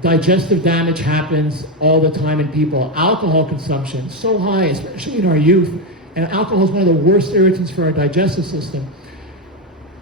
Digestive damage happens all the time in people. Alcohol consumption, so high, especially in our youth. And alcohol is one of the worst irritants for our digestive system.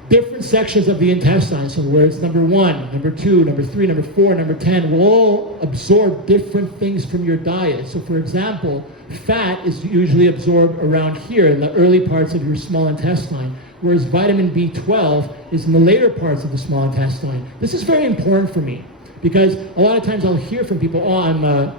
Different sections of the intestine, so where it's number 1, number 2, number 3, number 4, number 10, will all absorb different things from your diet. So for example, fat is usually absorbed around here in the early parts of your small intestine, whereas vitamin B12 is in the later parts of the small intestine. This is very important for me because a lot of times I'll hear from people, oh,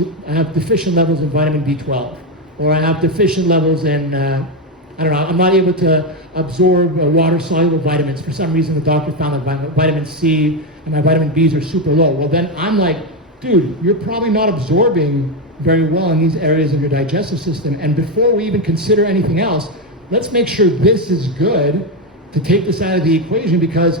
I have deficient levels in vitamin B12, or I have deficient levels in, I don't know, I'm not able to absorb water-soluble vitamins. For some reason, the doctor found that vitamin C and my vitamin Bs are super low. Well, then I'm like, dude, you're probably not absorbing very well in these areas of your digestive system. And before we even consider anything else, let's make sure this is good to take this out of the equation, because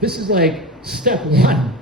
this is like step 1.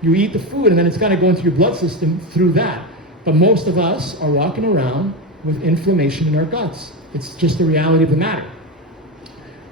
You eat the food and then it's got to go into your blood system through that. But most of us are walking around with inflammation in our guts. It's just the reality of the matter.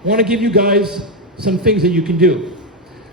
I want to give you guys some things that you can do.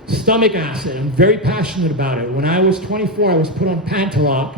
Stomach acid, I'm very passionate about it. When I was 24, I was put on Chountalos,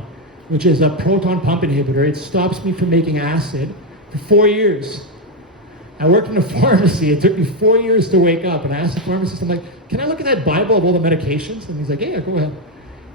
which is a proton pump inhibitor. It stops me from making acid for 4 years. I worked in a pharmacy. It took me 4 years to wake up. And I asked the pharmacist, I'm like, can I look at that Bible of all the medications? And he's like, yeah, go ahead.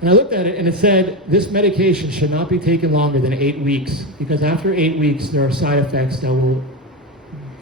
And I looked at it and it said, this medication should not be taken longer than 8 weeks, because after 8 weeks, there are side effects that will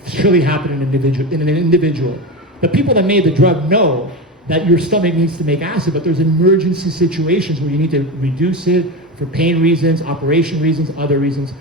surely happen in an individual. The people that made the drug know that your stomach needs to make acid, but there's emergency situations where you need to reduce it for pain reasons, operation reasons, other reasons.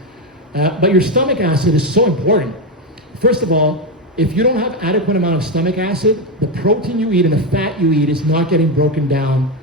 But your stomach acid is so important. First of all, if you don't have adequate amount of stomach acid, the protein you eat and the fat you eat is not getting broken down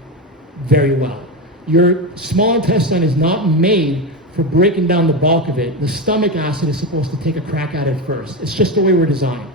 very well. Your small intestine is not made for breaking down the bulk of it. The stomach acid is supposed to take a crack at it first. It's just the way we're designed.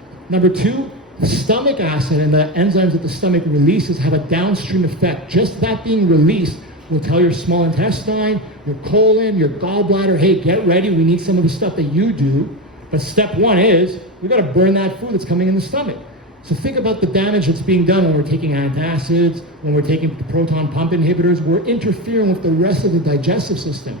Number 2, the stomach acid and the enzymes that the stomach releases have a downstream effect. Just that being released will tell your small intestine, your colon, your gallbladder, hey, get ready, we need some of the stuff that you do. But step 1 is, we gotta burn that food that's coming in the stomach. So think about the damage that's being done when we're taking antacids, when we're taking proton pump inhibitors. We're interfering with the rest of the digestive system.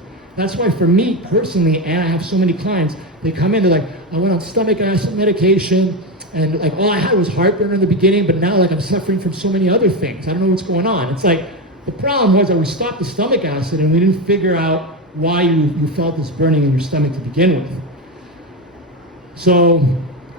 That's why for me personally, and I have so many clients, they come in, they're like, I went on stomach acid medication, and like all I had was heartburn in the beginning, but now like I'm suffering from so many other things. I don't know what's going on. It's like, the problem was that we stopped the stomach acid and we didn't figure out why you felt this burning in your stomach to begin with. So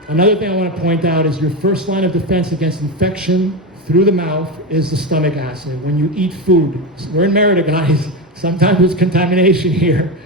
another thing I want to point out is your first line of defense against infection through the mouth is the stomach acid. When you eat food, we're in Mérida, guys. Sometimes there's contamination here.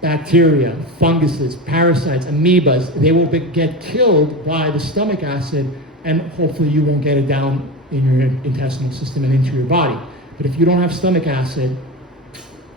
Bacteria, funguses, parasites, amoebas, they will get killed by the stomach acid, and hopefully you won't get it down in your intestinal system and into your body. But if you don't have stomach acid,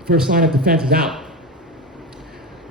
first line of defense is out.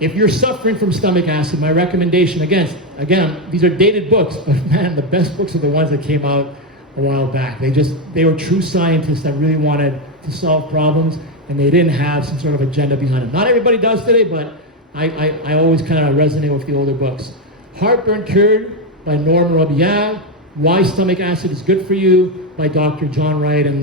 If you're suffering from stomach acid, my recommendation, again, these are dated books, but man, the best books are the ones that came out a while back. They were true scientists that really wanted to solve problems, and they didn't have some sort of agenda behind them. Not everybody does today, but I always kind of resonate with the older books. Heartburn Cured by Norman Robillard. Why Stomach Acid is Good for You by Dr. John Wright and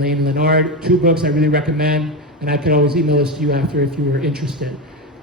Lane Leonard. 2 books I really recommend, and I could always email this to you after if you were interested.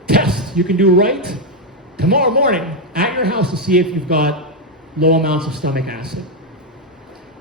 Test you can do right tomorrow morning at your house to see if you've got low amounts of stomach acid.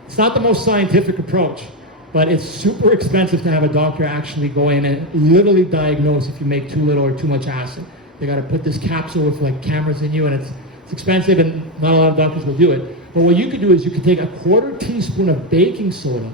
It's not the most scientific approach, but it's super expensive to have a doctor actually go in and literally diagnose if you make too little or too much acid. They got to put this capsule with like cameras in you, and It's expensive and not a lot of doctors will do it. But what you could do is you could take a 1/4 teaspoon of baking soda,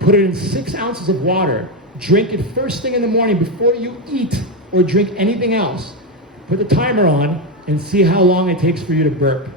put it in 6 ounces of water, drink it first thing in the morning before you eat or drink anything else. Put the timer on and see how long it takes for you to burp.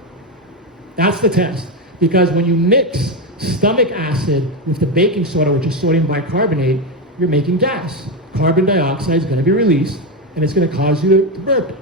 That's the test. Because when you mix stomach acid with the baking soda, which is sodium bicarbonate, you're making gas. Carbon dioxide is going to be released, and it's going to cause you to burp.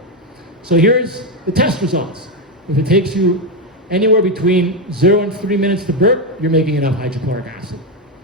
So here's the test results. If it takes you anywhere between 0 and 3 minutes to burp, you're making enough hydrochloric acid.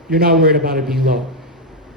You're not worried about it being low.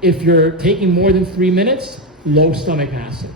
If you're taking more than 3 minutes, low stomach acid.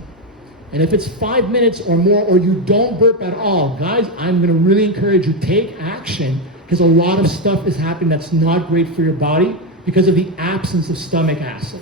And if it's 5 minutes or more, or you don't burp at all, guys, I'm going to really encourage you, take action, because a lot of stuff is happening that's not great for your body because of the absence of stomach acid.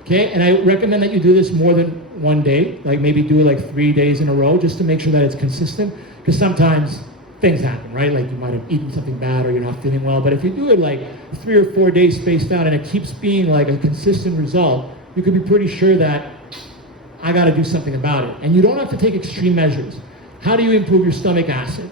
Okay, and I recommend that you do this more than one day, like maybe do it like 3 days in a row, just to make sure that it's consistent, because sometimes things happen, right? Like you might have eaten something bad or you're not feeling well, but if you do it like 3 or 4 days spaced out and it keeps being like a consistent result, you could be pretty sure that I got to do something about it. And you don't have to take extreme measures. How do you improve your stomach acid?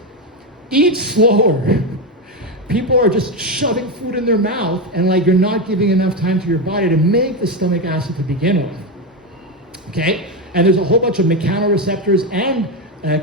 Eat slower. People are just shoving food in their mouth, and like you're not giving enough time to your body to make the stomach acid to begin with. Okay? And there's a whole bunch of mechanoreceptors and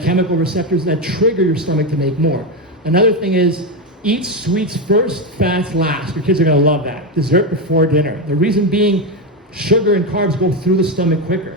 chemical receptors that trigger your stomach to make more. Another thing is, eat sweets first, fats last. Your kids are going to love that. Dessert before dinner. The reason being, sugar and carbs go through the stomach quicker.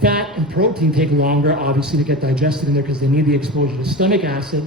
Fat and protein take longer, obviously, to get digested in there because they need the exposure to stomach acid.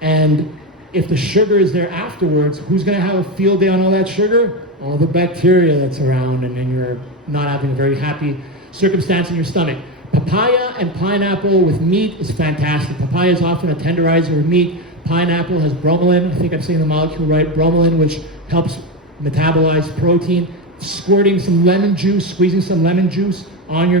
And if the sugar is there afterwards, who's going to have a field day on all that sugar? All the bacteria that's around, and then you're not having a very happy circumstance in your stomach. Papaya and pineapple with meat is fantastic. Papaya is often a tenderizer of meat. Pineapple has bromelain, I think I'm saying the molecule right, bromelain, which helps metabolize protein. Squirting some lemon juice, squeezing some lemon juice on your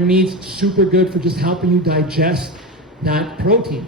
meats, super good for just helping you digest that protein.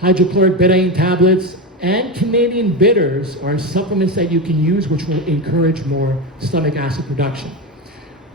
Hydrochloric betaine tablets and Canadian bitters are supplements that you can use which will encourage more stomach acid production.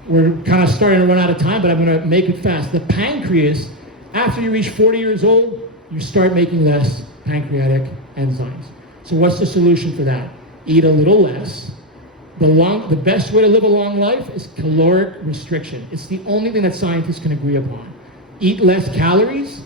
We're kind of starting to run out of time, but I'm going to make it fast. The pancreas, after you reach 40 years old, you start making less pancreatic enzymes. So what's the solution for that? Eat a little less. The best way to live a long life is caloric restriction. It's the only thing that scientists can agree upon. Eat less calories,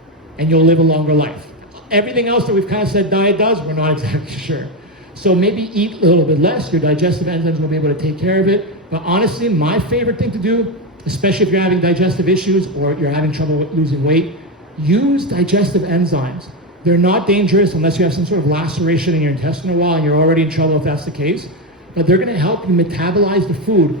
and you'll live a longer life. Everything else that we've kind of said diet does, we're not exactly sure. So maybe eat a little bit less. Your digestive enzymes will be able to take care of it. But honestly, my favorite thing to do, especially if you're having digestive issues or you're having trouble with losing weight, use digestive enzymes. They're not dangerous unless you have some sort of laceration in your intestinal wall and you're already in trouble if that's the case. But they're going to help you metabolize the food.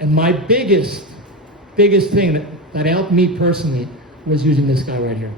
And my biggest thing that helped me personally was using this guy right here.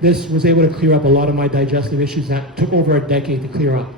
This was able to clear up a lot of my digestive issues that took over a decade to clear up.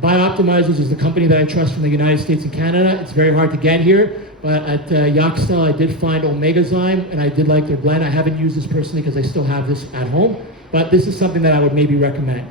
Biooptimizers is the company that I trust from the United States and Canada. It's very hard to get here, but at Yaxtel I did find Omegazyme, and I did like their blend. I haven't used this personally because I still have this at home, but this is something that I would maybe recommend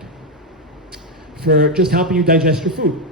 for just helping you digest your food.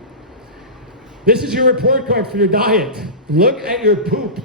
This is your report card for your diet. Look at your poop.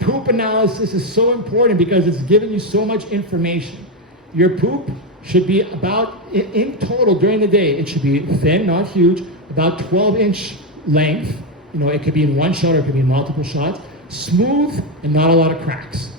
Poop analysis is so important because it's giving you so much information. Your poop should be about, in total during the day, it should be thin, not huge, about 12-inch length. You know, it could be in one shot or it could be in multiple shots. Smooth and not a lot of cracks.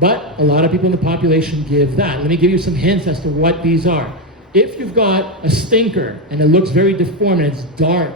But a lot of people in the population give that. Let me give you some hints as to what these are. If you've got a stinker and it looks very deformed and it's dark,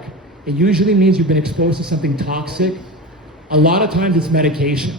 it usually means you've been exposed to something toxic. A lot of times it's medication.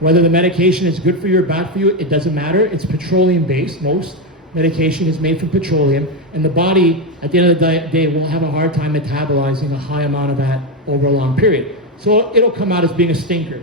Whether the medication is good for you or bad for you, it doesn't matter. It's petroleum-based. Most medication is made from petroleum, and the body, at the end of the day, will have a hard time metabolizing a high amount of that over a long period. So it'll come out as being a stinker.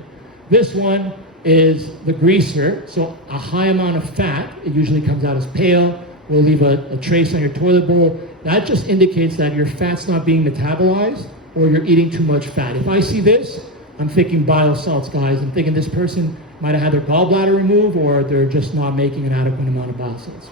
This one is the greaser, so a high amount of fat. It usually comes out as pale. Will leave a trace on your toilet bowl. That just indicates that your fat's not being metabolized or you're eating too much fat. If I see this, I'm thinking bile salts, guys. I'm thinking this person might have had their gallbladder removed or they're just not making an adequate amount of bile salts.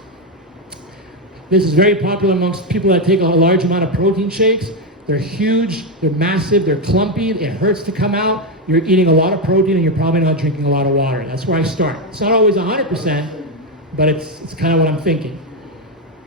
This is very popular amongst people that take a large amount of protein shakes. They're huge, they're massive, they're clumpy, it hurts to come out. You're eating a lot of protein and you're probably not drinking a lot of water. That's where I start. It's not always 100%, but it's kind of what I'm thinking.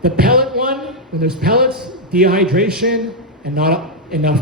The pellet one, when there's pellets, dehydration and not enough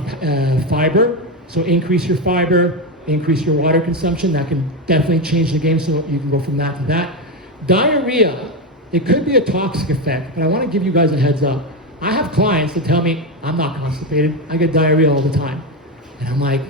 fiber. So increase your fiber, increase your water consumption. That can definitely change the game, so you can go from that to that. Diarrhea, it could be a toxic effect, but I want to give you guys a heads up. I have clients that tell me, I'm not constipated, I get diarrhea all the time. And I'm like,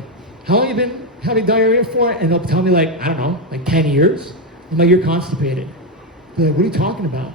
how long have you been having diarrhea for? And they'll tell me like, I don't know, like 10 years. I'm like, you're constipated. They're like, what are you talking about?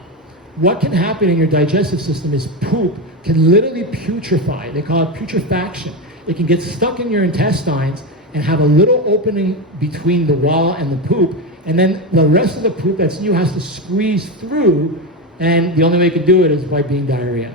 What can happen in your digestive system is poop can literally putrefy. They call it putrefaction. It can get stuck in your intestines and have a little opening between the wall and the poop, and then the rest of the poop that's in you has to squeeze through, and the only way you can do it is by being diarrhea.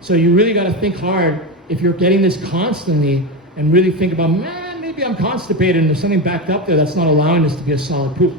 So you really got to think hard if you're getting this constantly, and really think about, man, maybe I'm constipated and there's something backed up there that's not allowing this to be a solid poop.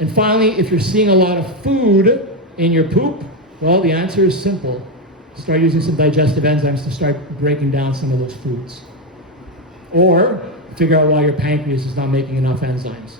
And finally, if you're seeing a lot of food in your poop, well, the answer is simple. Start using some digestive enzymes to start breaking down some of those foods. Or figure out why your pancreas is not making enough enzymes.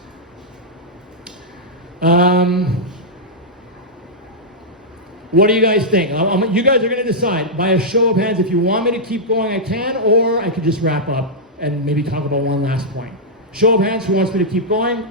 What do you guys think? You guys are going to decide by a show of hands. If you want me to keep going, I can, or I could just wrap up and maybe talk about one last point. Show of hands, who wants me to keep going?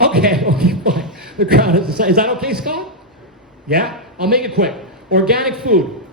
Okay, we'll keep going. The crowd has decided. Is that okay, Scott? Yeah? I'll make it quick. Organic food.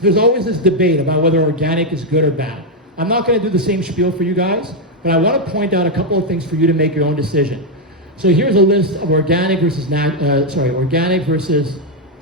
There's always this debate about whether organic is good or bad. I'm not going to do the same spiel for you guys, but I want to point out a couple of things for you to make your own decision. So here's a list of organic versus,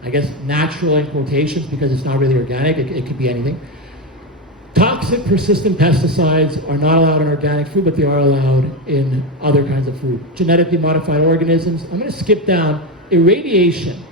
I guess, natural in quotations, because it's not really organic. It could be anything. Toxic, persistent pesticides are not allowed in organic food, but they are allowed in other kinds of food. Genetically modified organisms. I'm going to skip down. Irradiation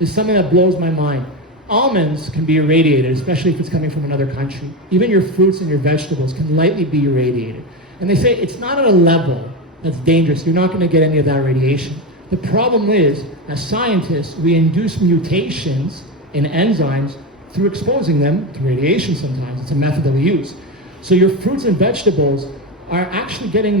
is something that blows my mind. Almonds can be irradiated, especially if it's coming from another country. Even your fruits and your vegetables can lightly be irradiated. And they say it's not at a level that's dangerous. You're not going to get any of that radiation. The problem is, as scientists, we induce mutations in enzymes through exposing them to radiation sometimes. It's a method that we use. So your fruits and vegetables are actually getting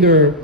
their,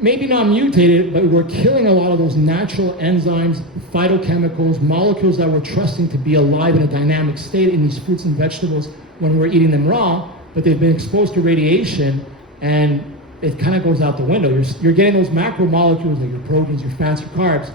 maybe not mutated, but we're killing a lot of those natural enzymes, phytochemicals, molecules that we're trusting to be alive in a dynamic state in these fruits and vegetables when we're eating them raw, but they've been exposed to radiation, and it kind of goes out the window. You're getting those macromolecules, like your proteins, your fats, your carbs,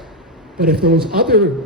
but if those other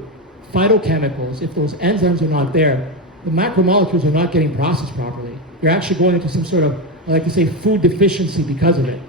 phytochemicals, if those enzymes are not there, the macromolecules are not getting processed properly. You're actually going into some sort of, I like to say, food deficiency because of it.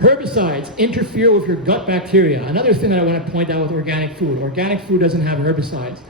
Herbicides interfere with your gut bacteria. Another thing that I want to point out with organic food. Organic food doesn't have herbicides,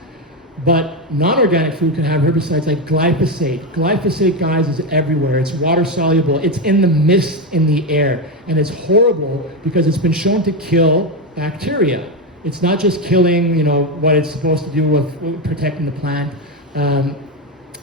but non-organic food can have herbicides like glyphosate. Glyphosate, guys, is everywhere. It's water soluble. It's in the mist in the air, and it's horrible because it's been shown to kill bacteria. It's not just killing, what it's supposed to do with protecting the plant.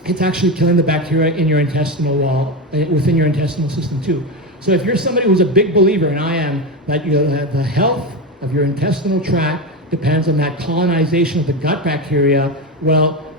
It's actually killing the bacteria in your intestinal wall, within your intestinal system too. So if you're somebody who's a big believer, and I am, that the health of your intestinal tract depends on that colonization of the gut bacteria, well,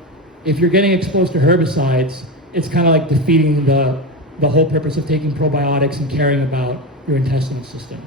if you're getting exposed to herbicides, it's kind of like defeating the whole purpose of taking probiotics and caring about your intestinal system.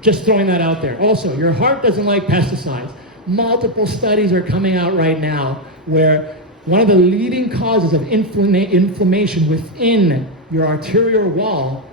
Just throwing that out there. Also, your heart doesn't like pesticides. Multiple studies are coming out right now where one of the leading causes of inflammation within your arterial wall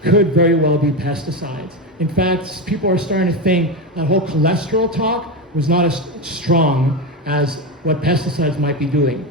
could very well be pesticides. In fact, people are starting to think that whole cholesterol talk was not as strong as what pesticides might be doing.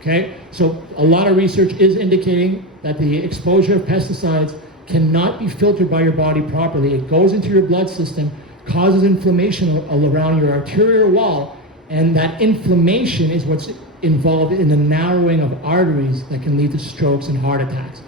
Okay? So a lot of research is indicating that the exposure of pesticides cannot be filtered by your body properly. It goes into your blood system, causes inflammation around your arterial wall, and that inflammation is what's involved in the narrowing of arteries that can lead to strokes and heart attacks.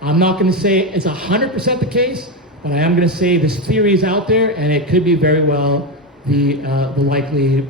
I'm not going to say it's 100% the case, but I am going to say this theory is out there, and it could be very well the likely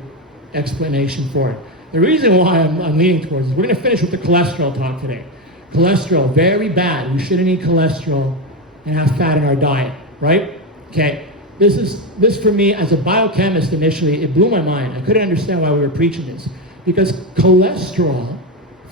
explanation for it. The reason why I'm leaning towards is we're going to finish with the cholesterol talk today. Cholesterol, very bad. We shouldn't eat cholesterol and have fat in our diet, right? Okay. This for me, as a biochemist initially, it blew my mind. I couldn't understand why we were preaching this. Because cholesterol,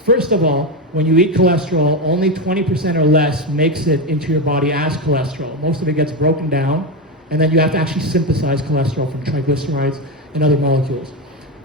first of all, when you eat cholesterol, only 20% or less makes it into your body as cholesterol. Most of it gets broken down And then you have to actually synthesize cholesterol from triglycerides and other molecules.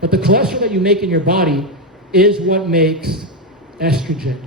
But the cholesterol that you make in your body is what makes estrogen,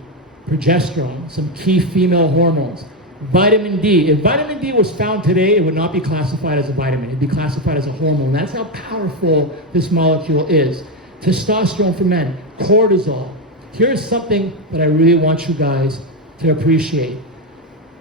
progesterone, some key female hormones, vitamin D. If vitamin D was found today, it would not be classified as a vitamin. It'd be classified as a hormone. That's how powerful this molecule is. Testosterone for men, cortisol. Here's something that I really want you guys to appreciate.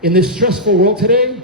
In this stressful world today,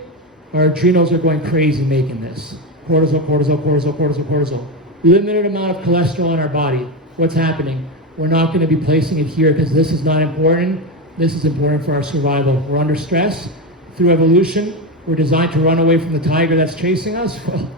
our adrenals are going crazy making this. Cortisol, cortisol, cortisol, cortisol, cortisol. Limited amount of cholesterol in our body. What's happening? We're not going to be placing it here because this is not important. This is important for our survival. We're under stress. Through evolution, we're designed to run away from the tiger that's chasing us. Well,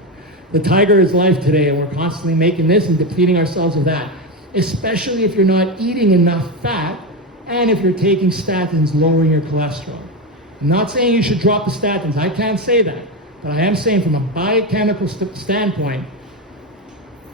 the tiger is life today, and we're constantly making this and depleting ourselves of that. Especially if you're not eating enough fat, and if you're taking statins, lowering your cholesterol. I'm not saying you should drop the statins. I can't say that. But I am saying from a biochemical standpoint,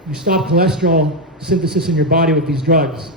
you stop cholesterol synthesis in your body with these drugs,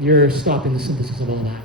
you're stopping the synthesis of all that.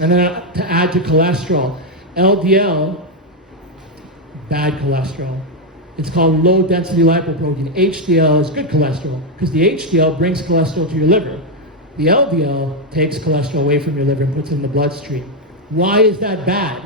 And then to add to cholesterol, LDL, bad cholesterol. It's called low density lipoprotein. HDL is good cholesterol because the HDL brings cholesterol to your liver. The LDL takes cholesterol away from your liver and puts it in the bloodstream. Why is that bad?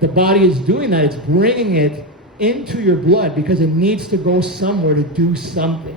The body is doing that. It's bringing it into your blood because it needs to go somewhere to do something.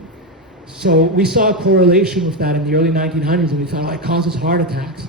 So we saw a correlation with that in the early 1900s, and we thought, oh, it causes heart attacks.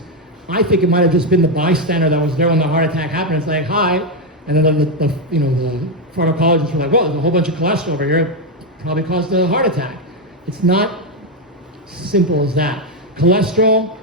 I think it might have just been the bystander that was there when the heart attack happened. It's like, hi, and then the pharmacologists were like, well, there's a whole bunch of cholesterol over here. It probably caused a heart attack. It's not simple as that. Cholesterol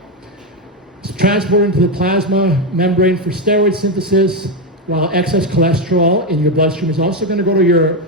is transported into the plasma membrane for steroid synthesis, while excess cholesterol in your bloodstream is also going to go to your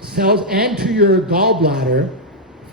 cells and to your gallbladder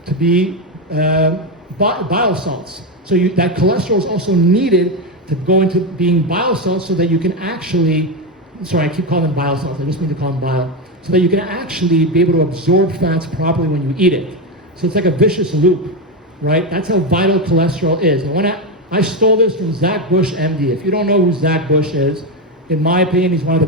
to be bile salts. So that cholesterol is also needed to go into being bile salts so that you can actually, sorry, I keep calling them bile salts, I just mean to call them bile, so that you can actually be able to absorb fats properly when you eat it. So it's like a vicious loop, right? That's how vital cholesterol is. And when I stole this from Zach Bush, MD. If you don't know who Zach Bush is, in my opinion, he's one of the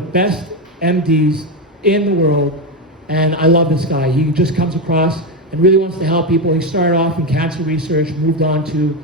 best MDs in the world, and I love this guy. He just comes across and really wants to help people. He started off in cancer research, moved on to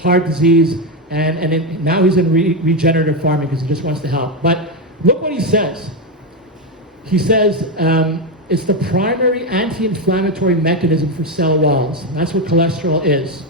heart disease, and now he's in regenerative farming because he just wants to help. But look what he says. He says it's the primary anti-inflammatory mechanism for cell walls. That's what cholesterol is.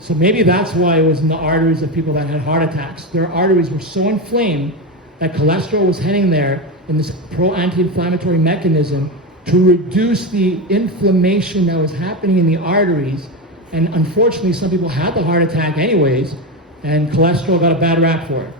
So maybe that's why it was in the arteries of people that had heart attacks. Their arteries were so inflamed that cholesterol was heading there in this pro-anti-inflammatory mechanism to reduce the inflammation that was happening in the arteries. And unfortunately, some people had the heart attack anyways, and cholesterol got a bad rap for it.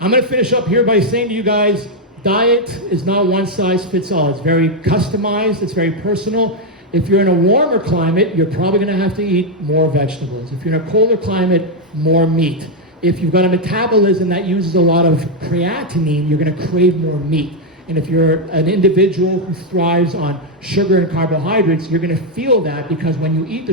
I'm going to finish up here by saying to you guys, diet is not one size fits all. It's very customized, it's very personal. If you're in a warmer climate, you're probably going to have to eat more vegetables. If you're in a colder climate, more meat. If you've got a metabolism that uses a lot of creatinine, you're going to crave more meat. And if you're an individual who thrives on sugar and carbohydrates, you're going to feel that because when you eat the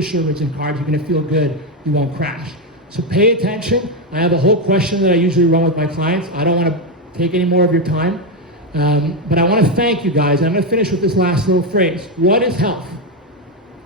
sugars and carbs, you're going to feel good. You won't crash. So pay attention. I have a whole question that I usually run with my clients. I don't want to take any more of your time. But I want to thank you guys. I'm going to finish with this last little phrase. What is health?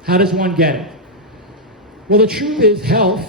How does one get it? Well, the truth is health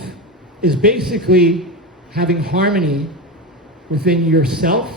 is basically having harmony within yourself,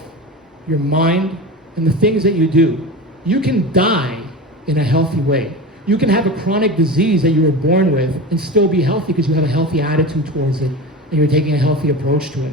your mind, and the things that you do. You can die in a healthy way. You can have a chronic disease that you were born with and still be healthy because you have a healthy attitude towards it and you're taking a healthy approach to it.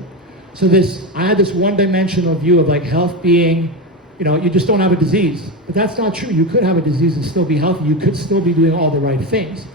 So I had this one-dimensional view of like health being, you just don't have a disease. But that's not true. You could have a disease and still be healthy. You could still be doing all the right things.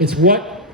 It's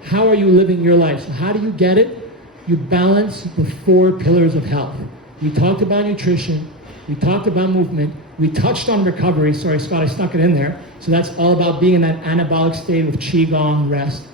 how are you living your life? So how do you get it? You balance the 4 pillars of health. We talked about nutrition. We talked about movement. We touched on recovery. Sorry, Scott, I stuck it in there. So that's all about being in that anabolic state of qigong, rest.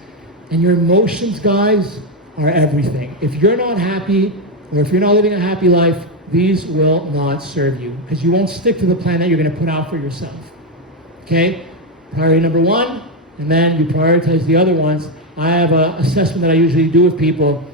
And your emotions, guys, are everything. If you're not happy, or if you're not living a happy life, these will not serve you because you won't stick to the plan that you're going to put out for yourself. Okay? Priority number 1, and then you prioritize the other ones. I have an assessment that I usually do with people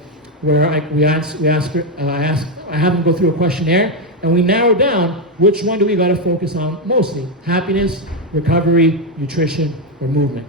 where I have them go through a questionnaire, and we narrowed down which one do we got to focus on mostly: happiness, recovery, nutrition, or movement.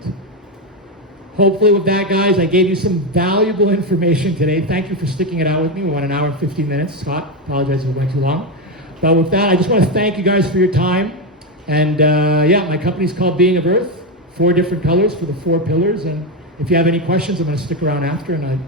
Hopefully with that, guys, I gave you some valuable information today. Thank you for sticking it out with me. We went an hour and 15 minutes. Scott, apologize if it went too long. But with that, I just want to thank you guys for your time. And yeah, my company's called Being of Earth. 4 different colors for the 4 pillars. And if you have any questions, I'm going to stick around after, and I'd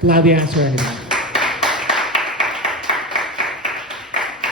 gladly answer anything.